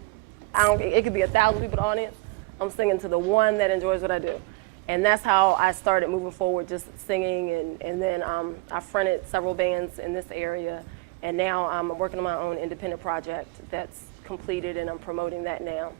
It could be 1,000 people in the audience. I'm singing to the one that enjoys what I do. And that's how I started moving forward, just singing. And then I fronted several bands in this area. And now I'm working on my own independent project that's completed, and I'm promoting that now.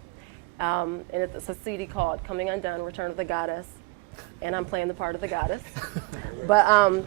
And it's a CD called Coming Undone, Return of the Goddess. And I'm playing the part of the goddess. But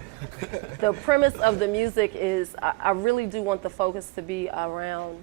the premise of the music is I really do want the focus to be around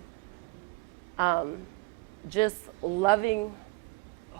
just loving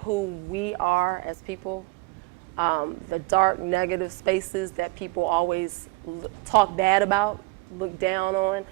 who we are as people, the dark, negative spaces that people always talk bad about, look down on.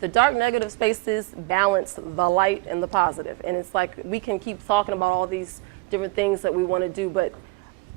The dark, negative spaces balance the light and the positive. And it's like we can keep talking about all these different things that we want to do, but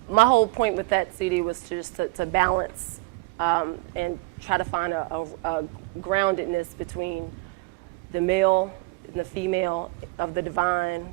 my whole point with that CD was to balance and try to find a groundedness between the male and the female, of the divine,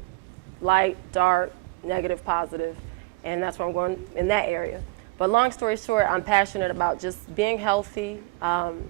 light, dark, negative, positive, and that's where I'm going in that area. But long story short, I'm passionate about just being healthy, and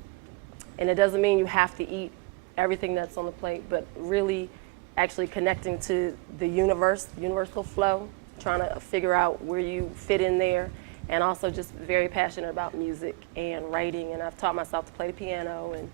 it doesn't mean you have to eat everything that's on the plate, but really actually connecting to the universal flow, trying to figure out where you fit in there, and also just very passionate about music and writing, and I've taught myself to play the piano and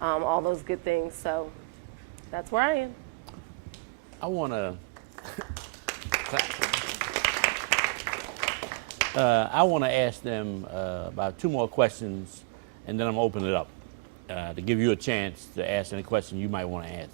all those good things, so that's where I am. I want to ask them about 2 more questions, and then I'm going to open it up to give you a chance to ask any question you might want to ask.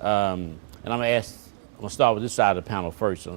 And I'm going to start with this side of the panel first.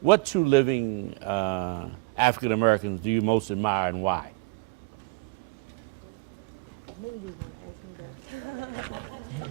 What 2 living African Americans do you most admire, and why?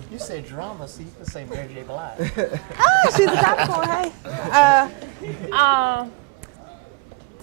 You say drama, so you can say Mary J. Blige. Oh, she's a Capricorn, hey.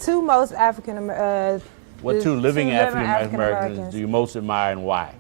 2 most African Americans. What 2 living African Americans do you most admire, and why?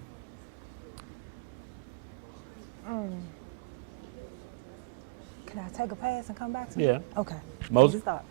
Can I take a pass and come back to you? Yeah. Okay. Most? You start.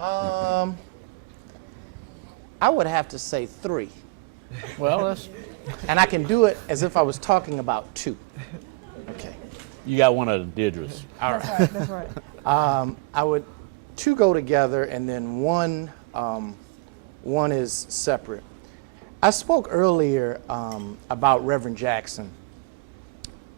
I would have to say 3. Well, that's, And I can do it as if I was talking about 2. Okay. you got one of the Deidres. All right. That's right. That's right. I would 2 go together, and then one is separate. I spoke earlier about Reverend Jackson,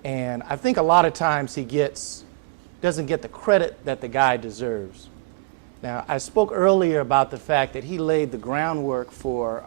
and I think a lot of times he doesn't get the credit that the guy deserves. Now, I spoke earlier about the fact that he laid the groundwork for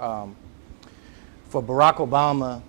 Barack Obama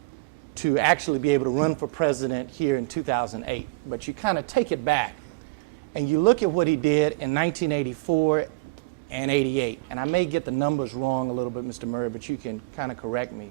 to actually be able to run for president here in 2008. But you kind of take it back and you look at what he did in 1984 and 88. And I may get the numbers wrong a little bit, Mr. Murray, but you can kind of correct me.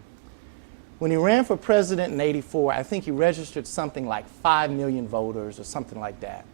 When he ran for president in 84, I think he registered something like 5 million voters or something like that.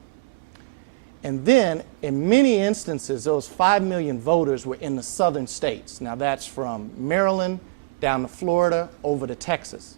And then, in many instances, those 5 million voters were in the southern states. Now, that's from Maryland down to Florida over to Texas.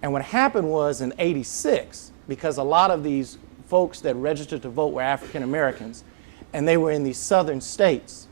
And what happened was in '86, because a lot of these folks that registered to vote were African Americans, and they were in these southern states,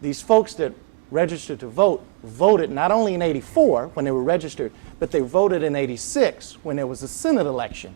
these folks that registered to vote voted not only in '84 when they were registered, but they voted in '86 when there was a Senate election.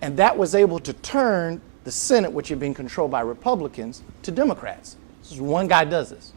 And that was able to turn the Senate, which had been controlled by Republicans, to Democrats. This is one guy does this.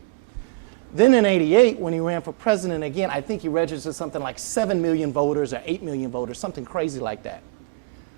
Then in '88, when he ran for president again, I think he registered something like 7 million voters or 8 million voters, something crazy like that,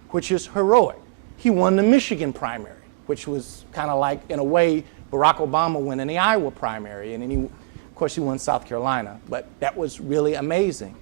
which is heroic. He won the Michigan primary, which was kind of like, in a way, Barack Obama won in the Iowa primary. And then he Of course, he won South Carolina, but that was really amazing.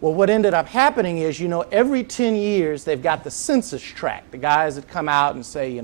Well, what ended up happening is, every 10 years, they've got the census tract, the guys that come out and say,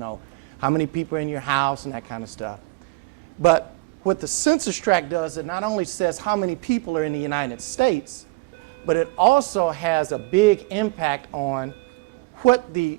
how many people are in your house and that kind of stuff. But what the census tract does, it not only says how many people are in the United States, but it also has a big impact on what the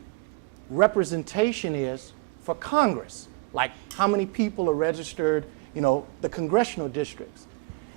representation is for Congress, like how many people are registered, the congressional districts.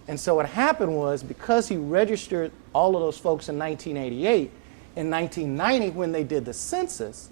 And so what happened was, because he registered all of those folks in 1988, in 1990 when they did the census,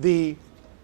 the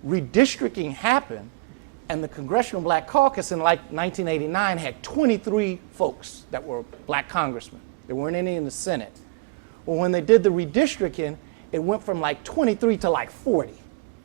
redistricting happened, and the Congressional Black Caucus in 1989 had 23 folks that were black congressmen. There weren't any in the Senate. Well, when they did the redistricting, it went from 23 to 40,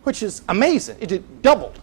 which is amazing. It doubled.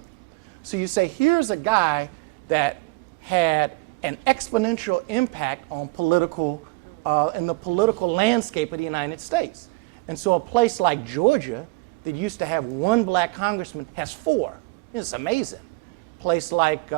So you say, here's a guy that had an exponential impact on in the political landscape of the United States. And so a place like Georgia that used to have 1 black congressman has 4. It's amazing. A place like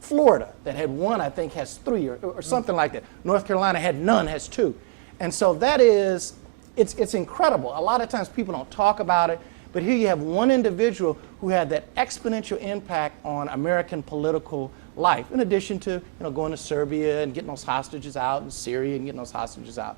Florida that had 1, I think, has 3 or something like that. North Carolina had none, has 2. And so that is, it's incredible. A lot of times people don't talk about it, but here you have one individual who had that exponential impact on American political life, in addition to going to Serbia and getting those hostages out, and Syria and getting those hostages out.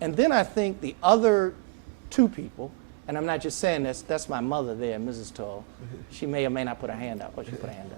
And then I think the other 2 people, and I'm not just saying this, that's my mother there, Mrs. Tull. She may or may not put her hand up, or she put her hand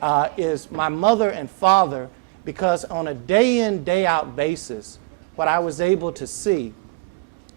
up. Is my mother and father, because on a day in, day out basis, what I was able to see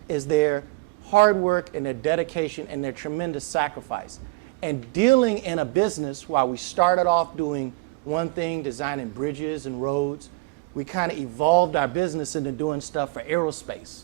is their hard work and their dedication and their tremendous sacrifice. And dealing in a business, while we started off doing one thing, designing bridges and roads, we kind of evolved our business into doing stuff for aerospace,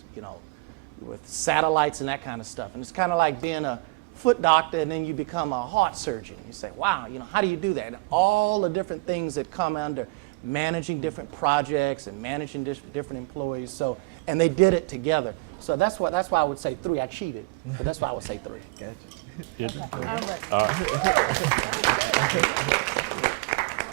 with satellites and that kind of stuff. And it's kind of like being a foot doctor and then you become a heart surgeon. You say, wow, how do you do that? And all the different things that come under managing different projects and managing different employees. So, and they did it together. So that's why I would say 3. I cheated, but that's why I would say 3.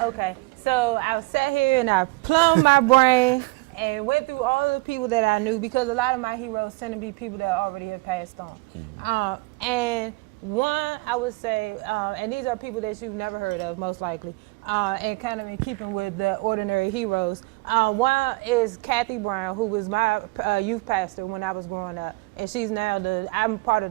Okay, so I sat here and I plumbed my brain and went through all of the people that I knew, because a lot of my heroes tend to be people that already have passed on. And one, I would say, and these are people that you've never heard of, most likely, and kind of in keeping with the ordinary heroes. One is Kathy Brown, who was my youth pastor when I was growing up, and she's now I'm part of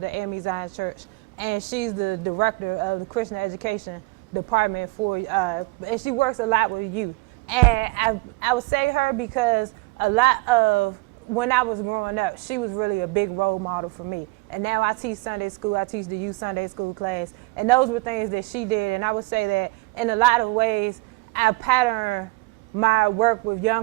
the AME Zion Church, and she's the director of the Christian Education Department and she works a lot with youth. And I would say her because a lot of, when I was growing up, she was really a big role model for me. And now I teach Sunday school, I teach the youth Sunday school class, and those were things that she did. And I would say that in a lot of ways, I pattern my work with young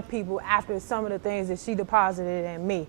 people after some of the things that she deposited in me,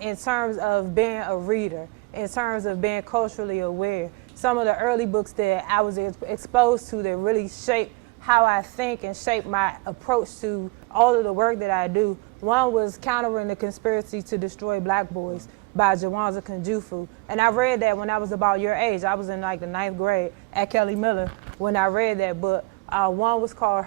in terms of being a reader, in terms of being culturally aware. Some of the early books that I was exposed to that really shaped how I think and shaped my approach to all of the work that I do. One was Countering the Conspiracy to Destroy Black Boys by Jawanza Kunjufu. And I read that when I was about your age. I was in the 9th grade at Kelly Miller when I read that book. One was called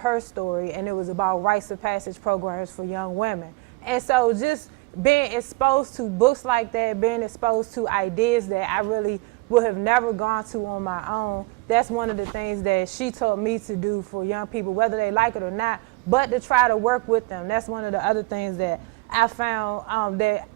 Her Story, and it was about rites of passage programs for young women. And so just being exposed to books like that, being exposed to ideas that I really would have never gone to on my own, that's one of the things that she taught me to do for young people, whether they like it or not, but to try to work with them. That's one of the other things that I found that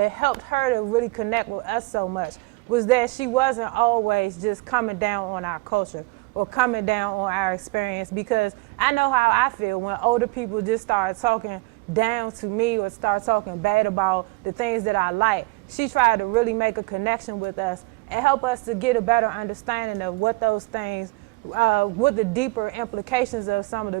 helped her to really connect with us so much, was that she wasn't always just coming down on our culture or coming down on our experience, because I know how I feel when older people just start talking down to me or start talking bad about the things that I like. She tried to really make a connection with us and help us to get a better understanding of what those things, what the deeper implications of some of the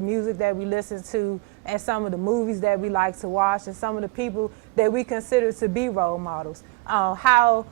music that we listen to and some of the movies that we like to watch and some of the people that we consider to be role models. How,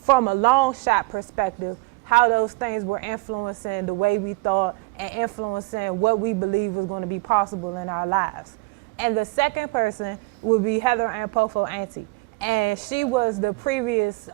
from a long shot perspective, how those things were influencing the way we thought and influencing what we believe was going to be possible in our lives. And the second person would be Heather Ann Pofo Auntie. And she was the previous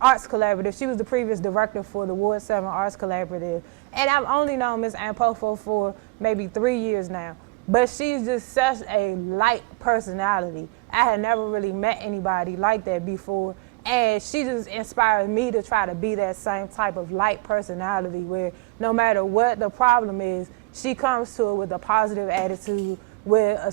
Arts Collaborative. She was the previous director for the Ward 7 Arts Collaborative. And I've only known Ms. Ampofo for maybe 3 years now. But she's just such a light personality. I had never really met anybody like that before. And she just inspired me to try to be that same type of light personality where no matter what the problem is, she comes to it with a positive attitude, with a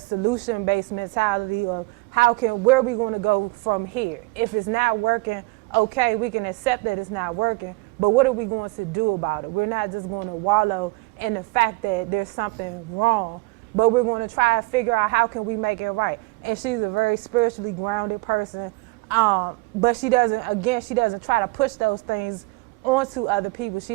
solution-based mentality of where are we going to go from here? If it's not working, okay, we can accept that it's not working, but what are we going to do about it? We're not just going to wallow in the fact that there's something wrong, but we're going to try to figure out how can we make it right. And she's a very spiritually grounded person, but she doesn't try to push those things onto other people. She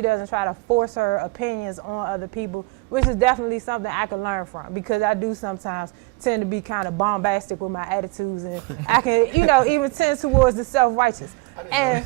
doesn't try to force her opinions on other people, which is definitely something I can learn from, because I do sometimes tend to be kind of bombastic with my attitudes, and I can, even tend towards the self-righteous. And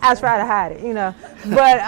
I try to hide it, But,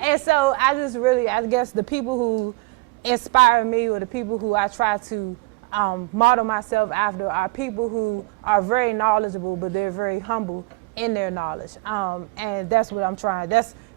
and so I guess the people who inspire me, or the people who I try to model myself after, are people who are very knowledgeable, but they're very humble in their knowledge. And that's what I'm trying.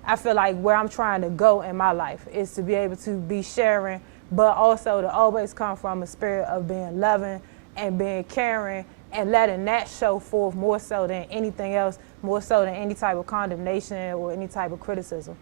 I feel like where I'm trying to go in my life is to be able to be sharing, but also to always come from a spirit of being loving and being caring, and letting that show forth more so than anything else, more so than any type of condemnation or any type of criticism.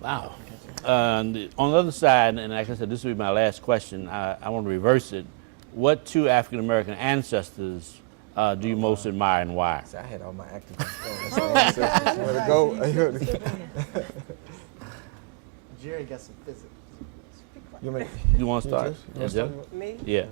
Wow. On the other side, and like I said, this will be my last question, I want to reverse it. What two African-American ancestors do you most admire, and why? See, I had all my active answers. Where to go? Jerry got some physics. You want to start? You Jeff? Me? Yeah.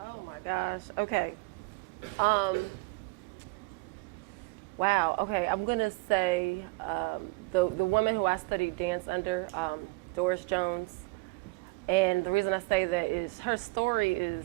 Oh my gosh. Okay. Wow. Okay. I'm gonna say the woman who I studied dance under, Doris Jones, and the reason I say that is her story is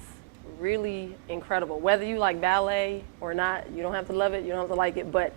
really incredible. Whether you like ballet or not, you don't have to love it. You don't have to like it, but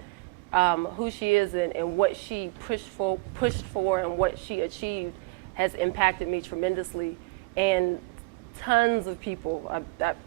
who she is and what she pushed for and what she achieved has impacted me tremendously. And tons of people,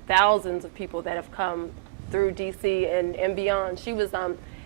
thousands of people that have come through DC and beyond. She was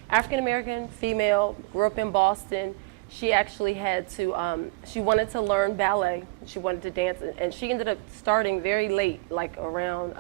African-American, female, grew up in Boston. She actually had to, she wanted to learn ballet. She wanted to dance, and she ended up starting very late, like around,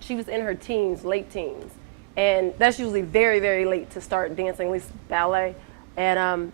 she was in her teens, late teens. And that's usually very, very late to start dancing, at least ballet. And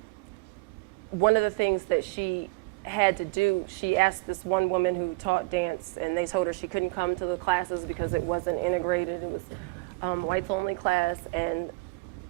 one of the things that she had to do, she asked this one woman who taught dance, and they told her she couldn't come to the classes because it wasn't integrated. It was whites only class, and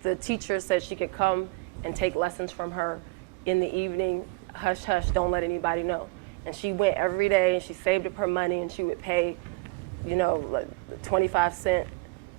the teacher said she could come and take lessons from her in the evening, hush hush, don't let anybody know. And she went every day, and she saved up her money, and she would pay, like 25 cents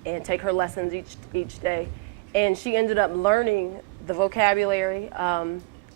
and take her lessons each day. And she ended up learning the vocabulary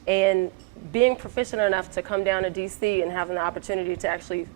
and being proficient enough to come down to DC and having the opportunity to actually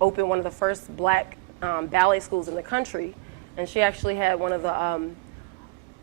open one of the first black ballet schools in the country. And she actually had one of the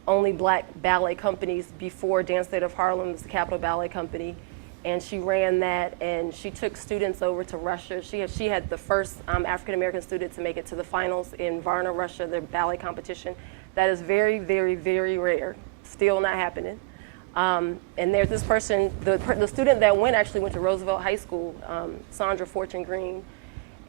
only black ballet companies before Dance State of Harlem, was the Capitol Ballet Company. And she ran that, and she took students over to Russia. She had the first African-American student to make it to the finals in Varna, Russia, their ballet competition. That is very, very, very rare. Still not happening. And there's this person, the student that actually went to Roosevelt High School, Sandra Fortune Green.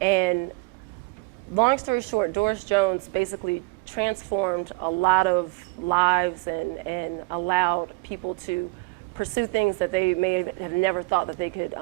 And long story short, Doris Jones basically transformed a lot of lives and allowed people to pursue things that they may have never thought that they could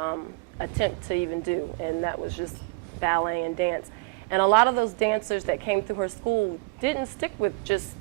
attempt to even do, and that was just ballet and dance. And a lot of those dancers that came through her school didn't stick with just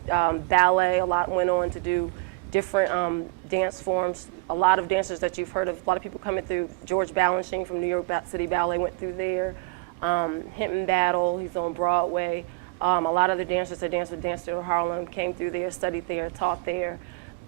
ballet. A lot went on to do different dance forms. A lot of dancers that you've heard of, a lot of people coming through. George Balanchine from New York City Ballet went through there. Hinton Battle, he's on Broadway. A lot of the dancers that danced with Dance Theater Harlem came through there, studied there, taught there.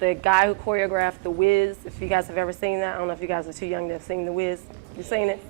The guy who choreographed The Wiz, if you guys have ever seen that, I don't know if you guys are too young to have seen The Wiz. You seen it?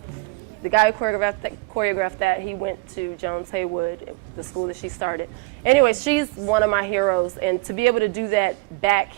The guy who choreographed that, he went to Jones Haywood, the school that she started. Anyway, she's one of my heroes, and to be able to do that back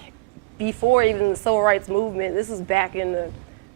before even the civil rights movement, this was back in the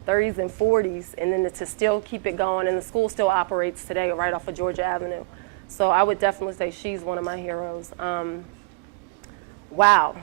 30s and 40s, and then to still keep it going, and the school still operates today right off of Georgia Avenue. So I would definitely say she's one of my heroes. wow.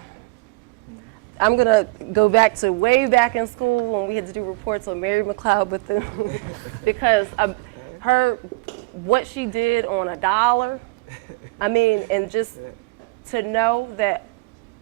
I'm gonna go back to way back in school when we had to do reports on Mary McLeod with them because what she did on $1, I mean, and just to know that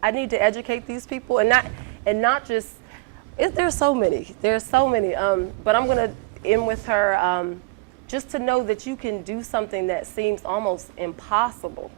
I need to educate these people and not just, there's so many, but I'm gonna end with her, just to know that you can do something that seems almost impossible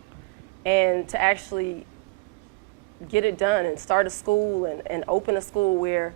and to actually get it done and start a school and open a school where,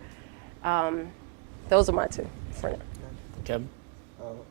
those are my two for now. Kevin?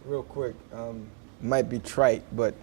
Real quick, might be trite, but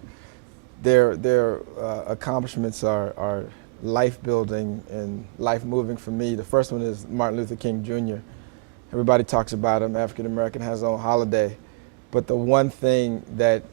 their accomplishments are life building and life moving for me. The first one is Martin Luther King Jr. Everybody talks about him, African American, has his own holiday, but the one thing that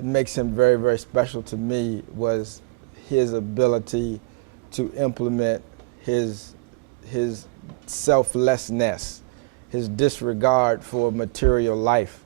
makes him very, very special to me was his ability to implement his selflessness, his disregard for material life.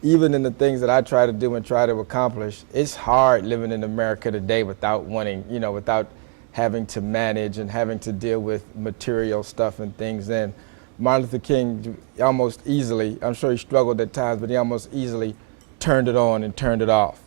Even in the things that I try to do and try to accomplish, it's hard living in America today without wanting, without having to manage and having to deal with material stuff and things. And Martin Luther King almost easily, I'm sure he struggled at times, but he almost easily turned it on and turned it off.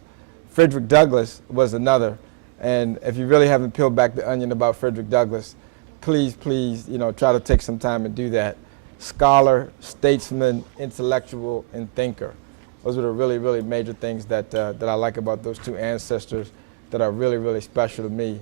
Frederick Douglass was another. And if you really haven't peeled back the onion about Frederick Douglass, please, try to take some time and do that. Scholar, statesman, intellectual, and thinker. Those are the really, really major things that I like about those two ancestors that are really, really special to me,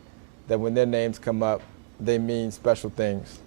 that when their names come up, they mean special things.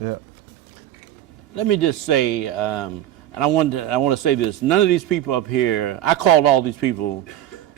Yeah. Let me just say, and I want to say this, none of these people up here, I called all these people,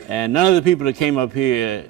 and none of the people that came up here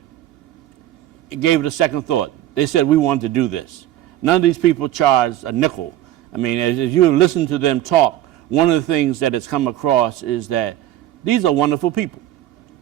gave it a second thought. They said, we want to do this. None of these people charged a nickel. I mean, as you listen to them talk, one of the things that has come across is that these are wonderful people.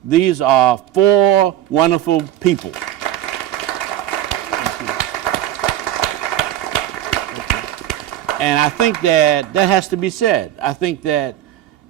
These are 4 wonderful people. And I think that has to be said. I think that,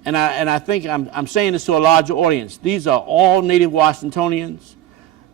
and I think I'm saying this to a larger audience. These are all native Washingtonians.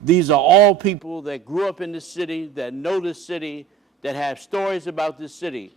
These are all people that grew up in this city, that know this city, that have stories about this city.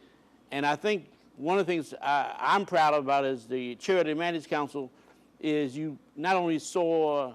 And I think one of the things I'm proud about as the chair of the Humanities Council is you not only saw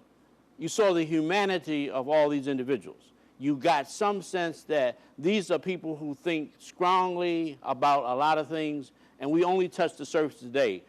the humanity of all these individuals. You got some sense that these are people who think strongly about a lot of things, and we only touched the surface today.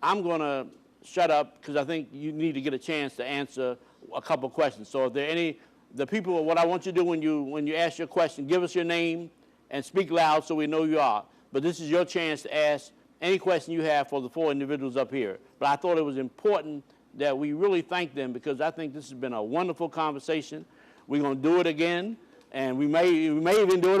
I'm going to shut up because I think you need to get a chance to answer a couple questions. So if there are the people, what I want you to do when you ask your question, give us your name and speak loud so we know you are. But this is your chance to ask any question you have for the 4 individuals up here. But I thought it was important that we really thank them because I think this has been a wonderful conversation. We're going to do it again, and we may even do it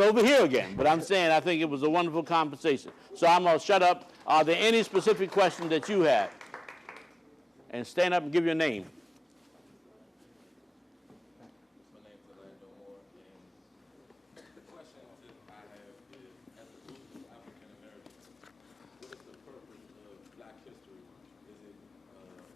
over here again. But I'm saying I think it was a wonderful conversation. So I'm going to shut up. Are there any specific questions that you have? And stand up and give your name.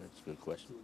That's a good question.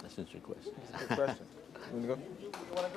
That's an interesting question. Good question. You want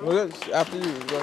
to go? Well, after you. Go.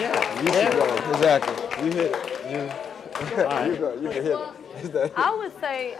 Yeah. You should go. Exactly. You hit it. All right. You go. You can hit it. I would say,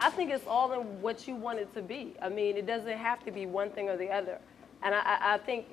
I think it's all in what you want it to be. I mean, it doesn't have to be one thing or the other. And I think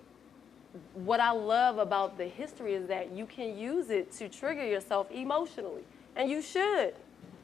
what I love about the history is that you can use it to trigger yourself emotionally. And you should.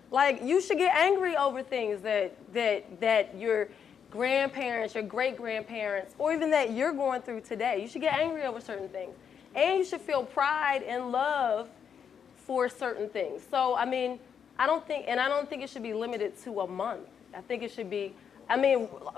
Like, you should get angry over things that your grandparents, your great-grandparents, or even that you're going through today. You should get angry over certain things. And you should feel pride and love for certain things. So, I mean, I don't think it should be limited to a month. I think it should be,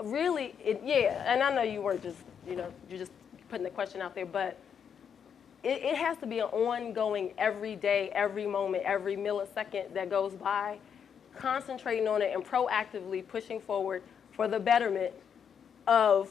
really, yeah, and I know you weren't just, you're just putting the question out there, but it has to be an ongoing, every day, every moment, every millisecond that goes by, concentrating on it and proactively pushing forward for the betterment of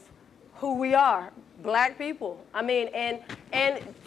who we are, Black people. And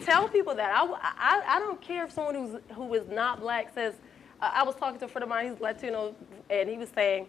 tell people that. I don't care if someone who is not Black says, I was talking to a friend of mine, he's Latino, and he was saying,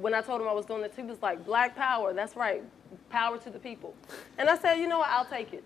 when I told him I was doing this, he was like, Black power, that's right, power to the people. And I said, you know what, I'll take it.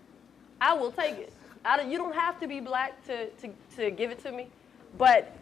I will take it. You don't have to be Black to give it to me, but,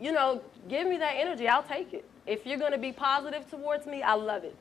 you know, give me that energy, I'll take it. If you're gonna be positive towards me, I love it.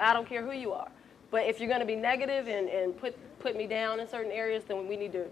I don't care who you are. But if you're gonna be negative and put me down in certain areas, then we need to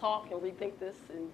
talk and rethink this and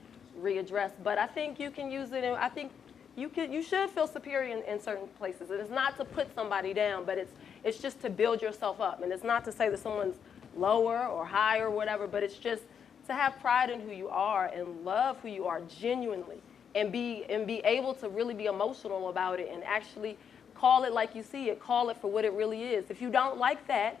readdress. But I think you can use it, and I think you should feel superior in certain places. And it's not to put somebody down, but it's just to build yourself up. And it's not to say that someone's lower or higher or whatever, but it's just to have pride in who you are and love who you are genuinely, and be able to really be emotional about it and actually call it like you see it, call it for what it really is. If you don't like that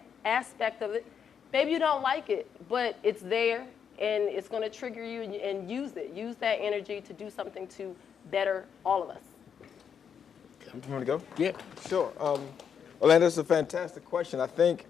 aspect of it, maybe you don't like it, but it's there and it's going to trigger you, and use it. Use that energy to do something to better all of us. You want to go? Yeah. Sure. Orlando, it's a fantastic question. I think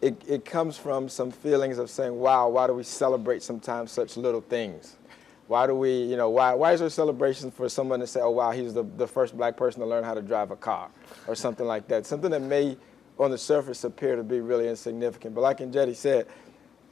it comes from some feelings of saying, wow, why do we celebrate sometimes such little things? Why do we, you know, why is there a celebration for someone to say, oh, wow, he's the first Black person to learn how to drive a car, or something like that? Something that may, on the surface, appear to be really insignificant. But like Njeri said,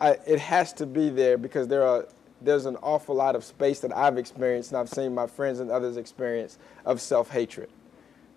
it has to be there because there's an awful lot of space that I've experienced, and I've seen my friends and others experience, of self-hatred.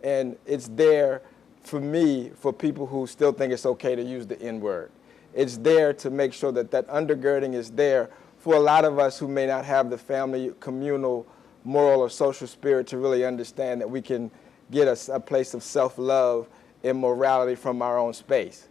And it's there for me, for people who still think it's okay to use the N-word. It's there to make sure that that undergirding is there for a lot of us who may not have the family, communal, moral, or social spirit to really understand that we can get a place of self-love and morality from our own space.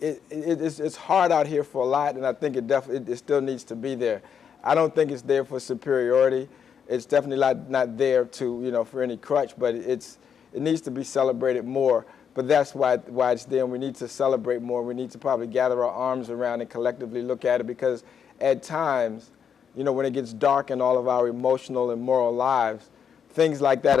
It's hard out here for a lot, and I think it still needs to be there. I don't think it's there for superiority. It's definitely not there to, you know, for any crutch, but it needs to be celebrated more. But that's why it's there, and we need to celebrate more. We need to probably gather our arms around and collectively look at it, because at times, you know, when it gets dark in all of our emotional and moral lives, things like that,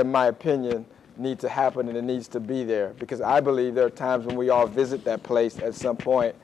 in my opinion, need to happen, and it needs to be there. Because I believe there are times when we all visit that place at some point.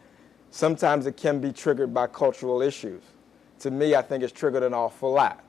Sometimes it can be triggered by cultural issues. To me, I think it's triggered an awful lot,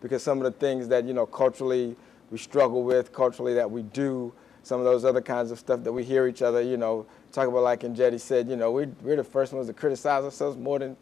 because some of the things that, you know, culturally we struggle with, culturally that we do, some of those other kinds of stuff that we hear each other, you know, talk about, like Njeri said, you know, we're the first ones to criticize ourselves more than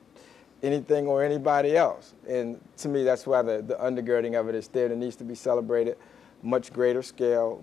anything or anybody else. And to me, that's why the undergirding of it is there, and it needs to be celebrated much greater scale,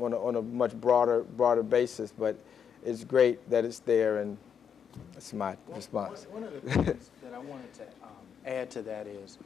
on a much broader basis. But it's great that it's there, and that's my response. One of the things that I wanted to add to that is,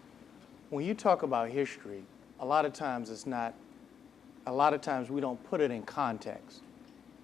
when you talk about history, a lot of times we don't put it in context.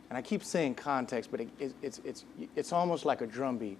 And I keep saying context, but it's almost like a drumbeat.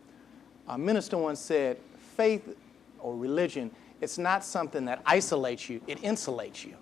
A minister once said, faith or religion, it's not something that isolates you, it insulates you.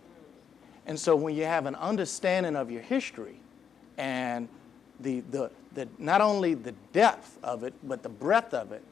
And so when you have an understanding of your history and not only the depth of it, but the breadth of it,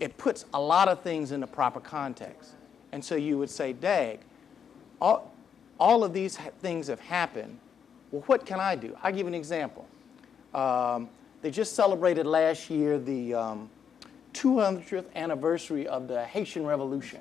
it puts a lot of things in the proper context. And so you would say, Dag, all of these things have happened. Well, what can I do? I'll give you an example. They just celebrated last year the 200th anniversary of the Haitian Revolution.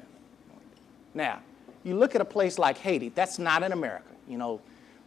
Now, you look at a place like Haiti, that's not in America. You know,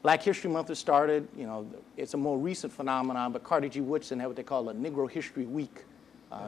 Black History Month has started, you know, it's a more recent phenomenon, but Carter G. Woodson had what they call a Negro History Week,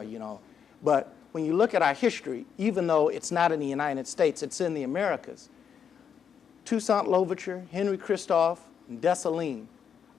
you know. But when you look at our history, even though it's not in the United States, it's in the Americas, Toussaint Louverture, Henry Christophe, and Dessalines,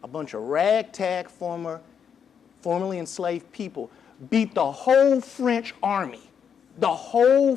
a bunch of ragtag formerly enslaved people, beat the whole French army, Napoleon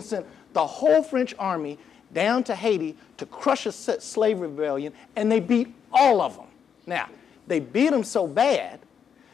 sent the whole French army down to Haiti to crush a slave rebellion, and they beat all of them. Now, they beat them so bad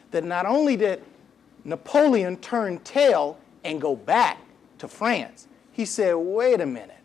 that not only did Napoleon turn tail and go back to France, he said, wait a minute,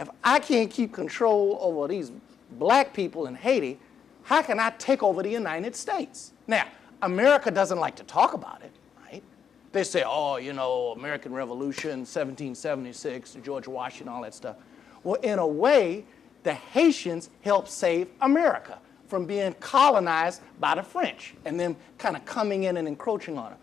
if I can't keep control over these black people in Haiti, how can I take over the United States? Now, America doesn't like to talk about it, right? They say, oh, you know, American Revolution, 1776, George Washington, all that stuff. Well, in a way, the Haitians helped save America from being colonized by the French and them kind of coming in and encroaching on them.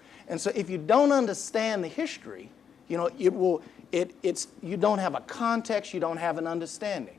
And so if you don't understand the history, you know, you don't have a context, you don't have an understanding.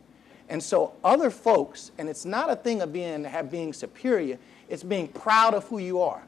And so other folks, and it's not a thing of being superior, it's being proud of who you are.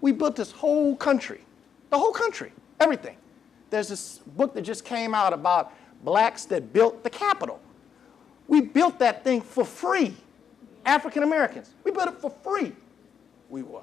We built this whole country, the whole country, everything. There's this book that just came out about blacks that built the Capitol. We built that thing for free. African Americans, we built it for free. We were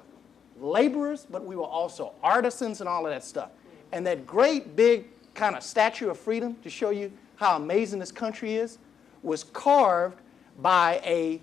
laborers, but we were also artisans and all of that stuff. And that great big kind of Statue of Freedom to show you how amazing this country is was carved by a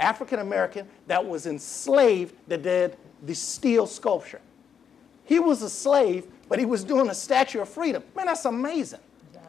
African American that was enslaved that did the steel sculpture. He was a slave, but he was doing a Statue of Freedom. Man, that's amazing.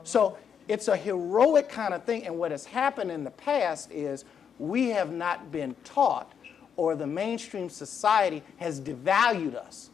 So it's a heroic kind of thing, and what has happened in the past is we have not been taught, or the mainstream society has devalued us.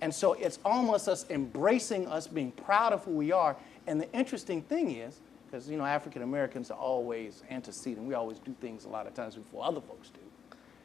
And so it's almost us embracing us being proud of who we are. And the interesting thing is, because you know African Americans are always antecedent, we always do things a lot of times before other folks do.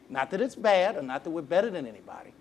Not that it's bad, or not that we're better than anybody,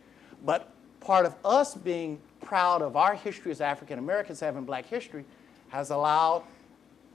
but part of us being proud of our history as African Americans, having black history, has allowed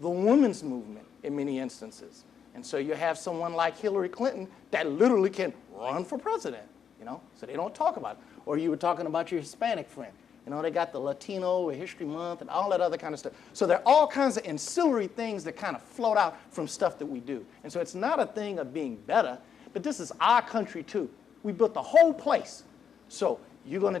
the women's movement in many instances. And so you have someone like Hillary Clinton that literally can run for president, you know, so they don't talk about it. Or you were talking about your Hispanic friend. You know, they got the Latino History Month and all that other kind of stuff. So there are all kinds of ancillary things that kind of float out from stuff that we do. And so it's not a thing of being better, but this is our country too. We built the whole place. So you're going to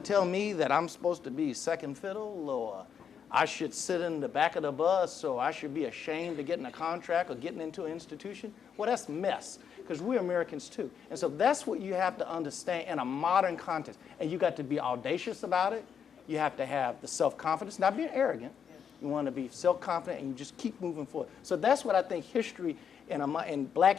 tell me that I'm supposed to be second fiddle, or I should sit in the back of the bus, or I should be ashamed of getting a contract or getting into an institution? Well, that's mess, because we're Americans too. And so that's what you have to understand in a modern context. And you got to be audacious about it. You have to have the self-confidence, not being arrogant. You want to be self-confident, and you just keep moving forward. So that's what I think history and black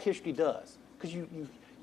history does, because you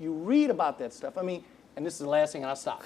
read about that stuff. I mean, and this is the last thing, and I'll stop.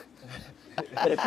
But if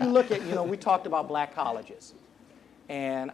you look at, you know, we talked about black colleges. And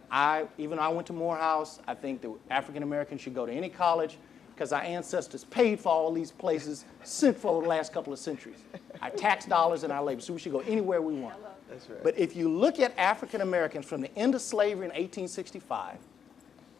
even though I went to Morehouse, I think that African Americans should go to any college, because our ancestors paid for all these places for the last couple of centuries. Our tax dollars and our labor, so we should go anywhere we want. That's right. But if you look at African Americans from the end of slavery in 1865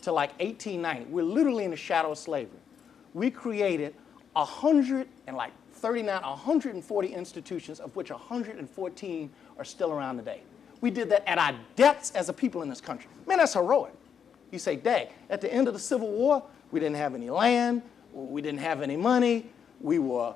to like 1890, we're literally in the shadow of slavery. We created 140 institutions, of which 114 are still around today. We did that at our depths as a people in this country. Man, that's heroic. You say, dang, at the end of the Civil War, we didn't have any land, we didn't have any money, we were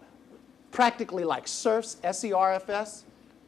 practically like serfs, S-E-R-F-S.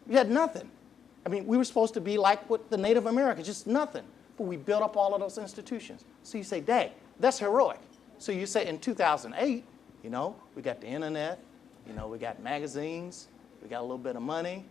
We had nothing. I mean, we were supposed to be like what the Native Americans, just nothing. But we built up all of those institutions. So you say, dang, that's heroic. So you say in 2008, you know, we got the internet, you know, we got magazines, we got a little bit of money,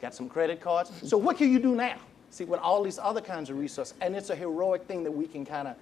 got some credit cards. So what can you do now? See, with all these other kinds of resources, and it's a heroic thing that we can kind of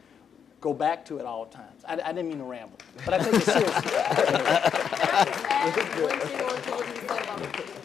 go back to at all times. I didn't mean to ramble, but I think it's serious. Can I just add one thing on to what you said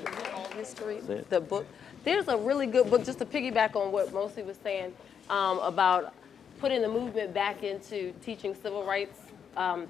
about all history, the book? There's a really good book, just to piggyback on what Mossi was saying, about putting the movement back into teaching civil rights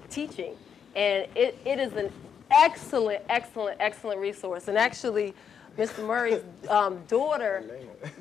teaching. And it is an excellent, excellent, excellent resource. And actually, Mr. Murray's daughter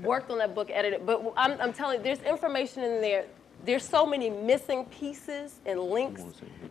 worked on that book, edited it. But I'm telling you, there's information in there. There's so many missing pieces and links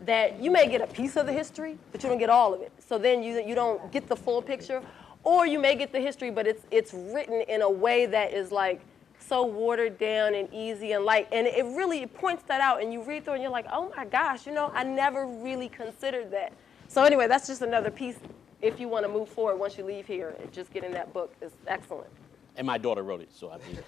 that you may get a piece of the history, but you don't get all of it. So then you don't get the full picture. Or you may get the history, but it's written in a way that is like so watered down and easy and light. And it really points that out, and you read through and you're like, oh my gosh, you know, I never really considered that. So anyway, that's just another piece if you want to move forward once you leave here. Just getting that book is excellent. And my daughter wrote it, so I mean.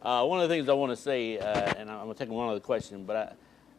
One of the things I want to say, and I'm going to take one other question, but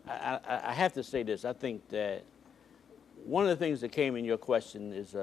I have to say this. I think that one of the things that came in your question is,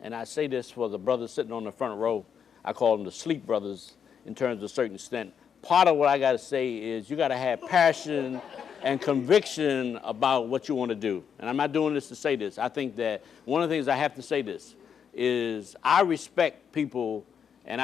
and I say this for the brothers sitting on the front row, I call them the sleep brothers in terms of a certain extent. Part of what I got to say is you got to have passion and conviction about what you want to do. And I'm not doing this to say this. I think that one of the things I have to say this is I respect people, and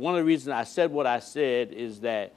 one of the reasons I said what I said is that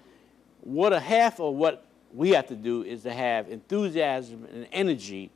half of what we have to do is to have enthusiasm and energy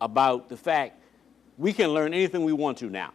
about the fact we can learn anything we want to now.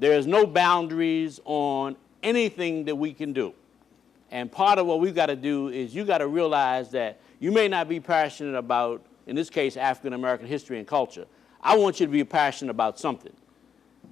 There is no boundaries on anything that we can do. And part of what we've got to do is you got to realize that you may not be passionate about, in this case, African American history and culture. I want you to be passionate about something.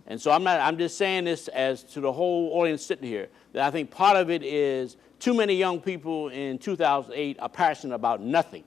And so I'm just saying this as to the whole audience sitting here, that I think part of it is too many young people in 2008 are passionate about nothing.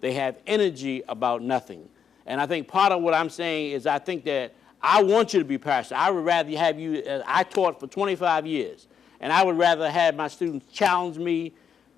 They have energy about nothing. And I think part of what I'm saying is I think that I want you to be passionate. I would rather have you, I taught for 25 years, and I would rather have my students challenge me,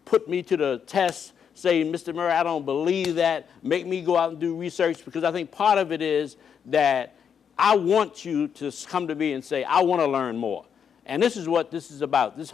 put me to the test, say, Mr. Murray, I don't believe that, make me go out and do research, because I think part of it is that I want you to come to me and say, I want to learn more. And this is what this is about. This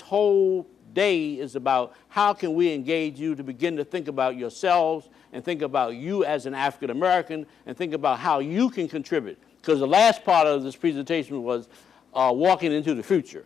whole day is about how can we engage you to begin to think about yourselves and think about you as an African American and think about how you can contribute. Because the last part of this presentation was walking into the future.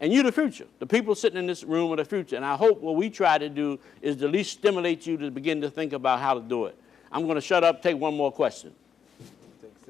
And you're the future. The people sitting in this room are the future. And I hope what we try to do is to at least stimulate you to begin to think about how to do it. I'm going to shut up, take one more question.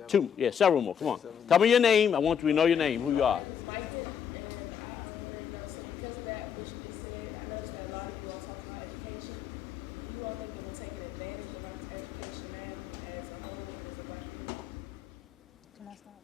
Two, yeah, several more. Come on. Tell me your name. I want you to know your name, who you are.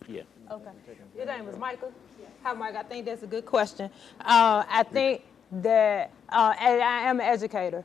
Yeah. Okay. Your name is Michael? Hi, Mike. I think that's a good question. I think that, and I am an educator,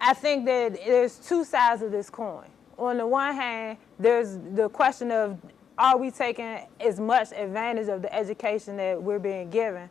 I think that there's two sides of this coin. On the one hand, there's the question of, are we taking as much advantage of the education that we're being given?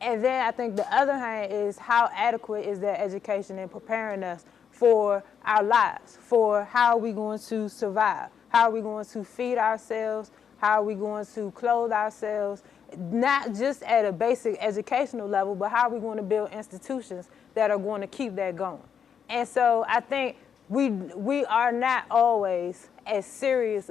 And then I think the other hand is, how adequate is that education in preparing us for our lives, for how are we going to survive? How are we going to feed ourselves? How are we going to clothe ourselves? Not just at a basic educational level, but how are we going to build institutions that are going to keep that going? And so I think we are not always as serious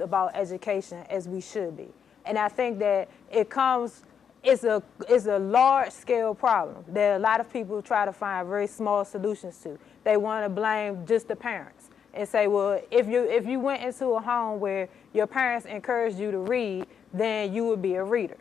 about education as we should be. And I think that it's a large scale problem that a lot of people try to find very small solutions to. They want to blame just the parents and say, well, if you went into a home where your parents encouraged you to read, then you would be a reader.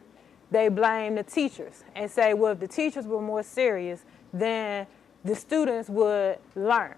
They blame the teachers and say, well, if the teachers were more serious, then the students would learn.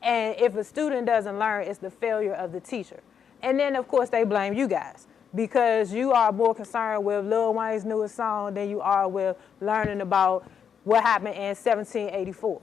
And if a student doesn't learn, it's the failure of the teacher. And then, of course, they blame you guys because you are more concerned with Lil Wayne's newest song than you are with learning about what happened in 1784,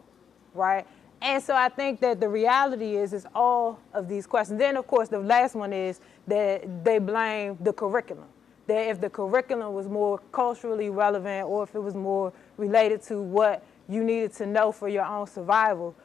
right? And so I think that the reality is all of these questions. Then, of course, the last one is that they blame the curriculum. That if the curriculum was more culturally relevant or if it was more related to what you needed to know for your own survival,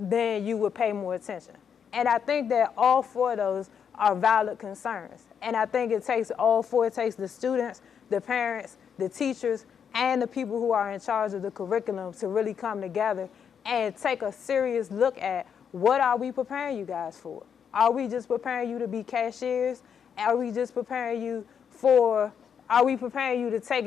then you would pay more attention. And I think that all four of those are valid concerns. And I think it takes all four. It takes the students, the parents, the teachers, and the people who are in charge of the curriculum to really come together and take a serious look at what are we preparing you guys for? Are we just preparing you to be cashiers? Are we just preparing you to take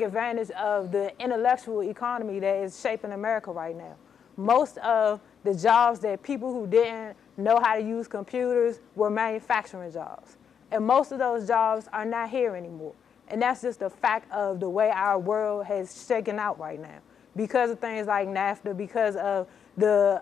advantage of the intellectual economy that is shaping America right now? Most of the jobs that people who didn't know how to use computers were manufacturing jobs. And most of those jobs are not here anymore. And that's just a fact of the way our world has shaken out right now. Because of things like NAFTA, because of the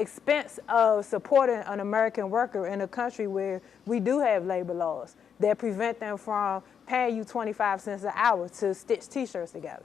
expense of supporting an American worker in a country where we do have labor laws that prevent them from paying you 25 cents an hour to stitch T-shirts together.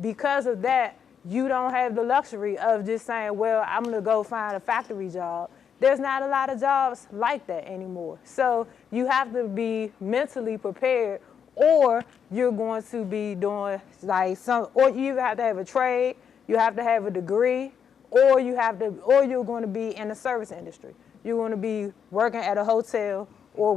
Because of that, you don't have the luxury of just saying, well, I'm going to go find a factory job. There's not a lot of jobs like that anymore. So you have to be mentally prepared, or you're going to be doing like or you have to have a trade, you have to have a degree, or you're going to be in the service industry. You're going to be working at a hotel or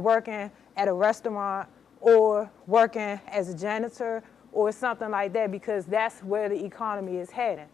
working at a restaurant or working as a janitor or something like that, because that's where the economy is heading.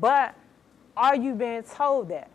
But are you being told that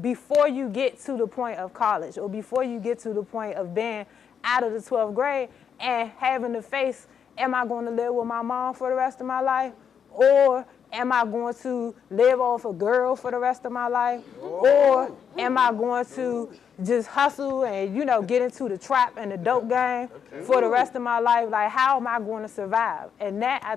before you get to the point of college or before you get to the point of being out of the 12th grade and having to face, am I going to live with my mom for the rest of my life? Or am I going to live off a girl for the rest of my life? Or am I going to just hustle and, get into the trap and the dope game for the rest of my life? Like, how am I going to survive? And that, I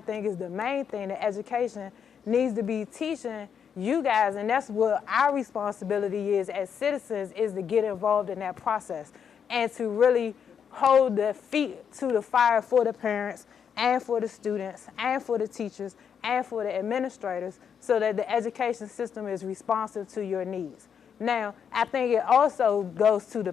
think, is the main thing that education needs to be teaching you guys, and that's what our responsibility is as citizens, is to get involved in that process and to really hold the feet to the fire for the parents and for the students and for the teachers and for the administrators so that the education system is responsive to your needs. Now, I think it also goes to the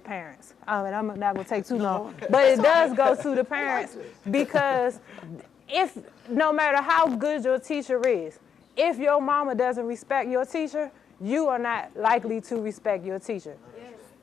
parents, and I'm not going to take too long, but it does go to the parents because if, no matter how good your teacher is, if your mama doesn't respect your teacher, you are not likely to respect your teacher.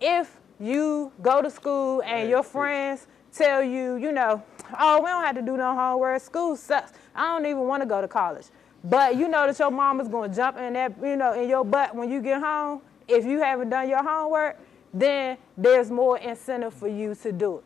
If you go to school and your friends tell you, you know, oh, we don't have to do no homework, school sucks, I don't even want to go to college, but you know that your mama's going to jump in that, you know, in your butt when you get home, if you haven't done your homework, then there's more incentive for you to do it,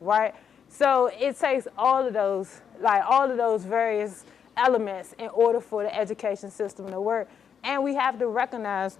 right? So it takes all of those, like all of those various elements in order for the education system to work. And we have to recognize,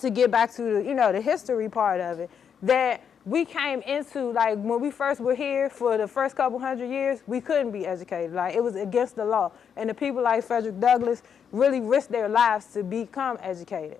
to get back to the, you know, the history part of it, that we came into, like when we first were here for the first couple 100 years, we couldn't be educated. Like it was against the law. And the people like Frederick Douglass really risked their lives to become educated.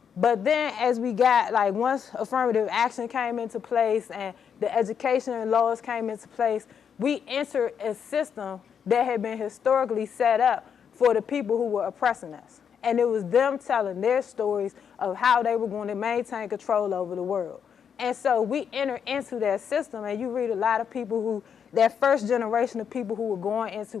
But then as we got, like once affirmative action came into place and the education laws came into place, we entered a system that had been historically set up for the people who were oppressing us. And it was them telling their stories of how they were going to maintain control over the world. And so we enter into that system, and you read a lot of people who, that first generation of people who were going into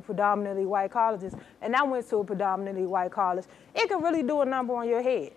predominantly white colleges, and I went to a predominantly white college, it can really do a number on your head.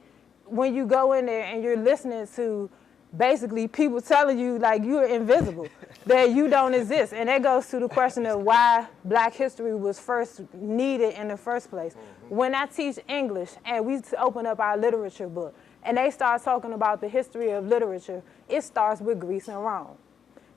When you go in there and you're listening to basically people telling you like you're invisible, that you don't exist. And that goes to the question of why Black history was first needed in the first place. When I teach English and we open up our literature book and they start talking about the history of literature, it starts with Greece and Rome.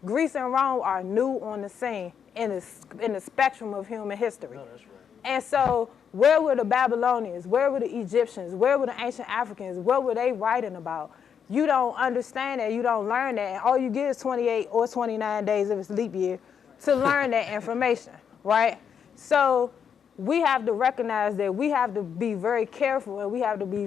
Greece and Rome are new on the scene in the spectrum of human history. No, that's right. And so where were the Babylonians? Where were the Egyptians? Where were the ancient Africans? What were they writing about? You don't understand that, you don't learn that, and all you get is 28 or 29 days if it's leap year to learn that information, right? So we have to recognize that we have to be very careful and we have to be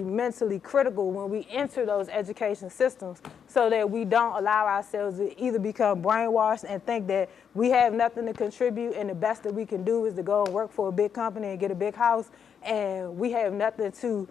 mentally critical when we enter those education systems so that we don't allow ourselves to either become brainwashed and think that we have nothing to contribute and the best that we can do is to go and work for a big company and get a big house and we have nothing to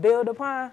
build upon.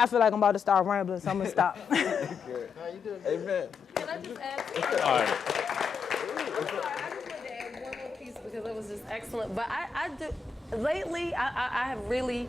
I feel like I'm about to start rambling, so I'm gonna stop. How you doing? Amen. Can I just add? All right. I just wanted to add one more piece because it was just excellent. But I do, lately, I have really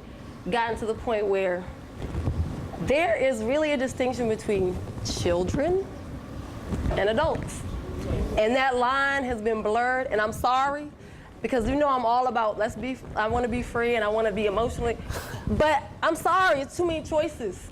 gotten to the point where there is really a distinction between children and adults. And that line has been blurred, and I'm sorry, because you know I'm all about I want to be free and I want to be emotionally, but I'm sorry, it's too many choices.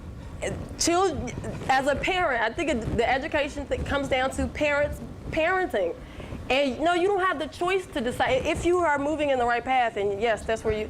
Children, as a parent, I think the education thing comes down to parenting. And no, you don't have the choice to decide. If you are moving in the right path, and yes, that's where you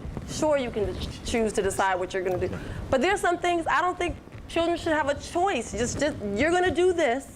can choose to decide what you're gonna do. But there's some things I don't think children should have a choice. Just you're gonna do this.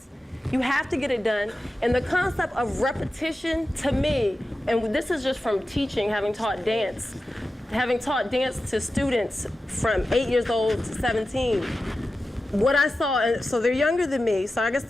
You have to get it done. And the concept of repetition, to me, and this is just from teaching, having taught dance to students from 8 years old to 17, what I saw, and so they're younger than me, so I guess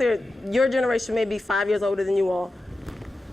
your generation may be 5 years older than you all.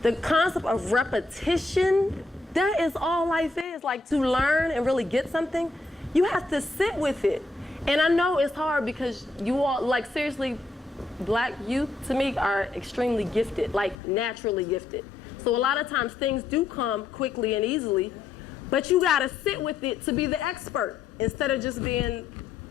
The concept of repetition, that is all life is. Like, to learn and really get something, you have to sit with it. And I know it's hard because you all, like, seriously, Black youth, to me, are extremely gifted, like naturally gifted. So a lot of times things do come quickly and easily, but you gotta sit with it to be the expert instead of just being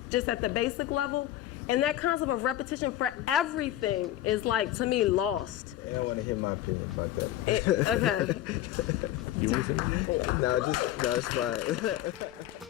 just at the basic level. And that concept of repetition for everything is, like, to me, lost. I don't want to hear my opinion about that. Okay. You want to say? No, it's fine.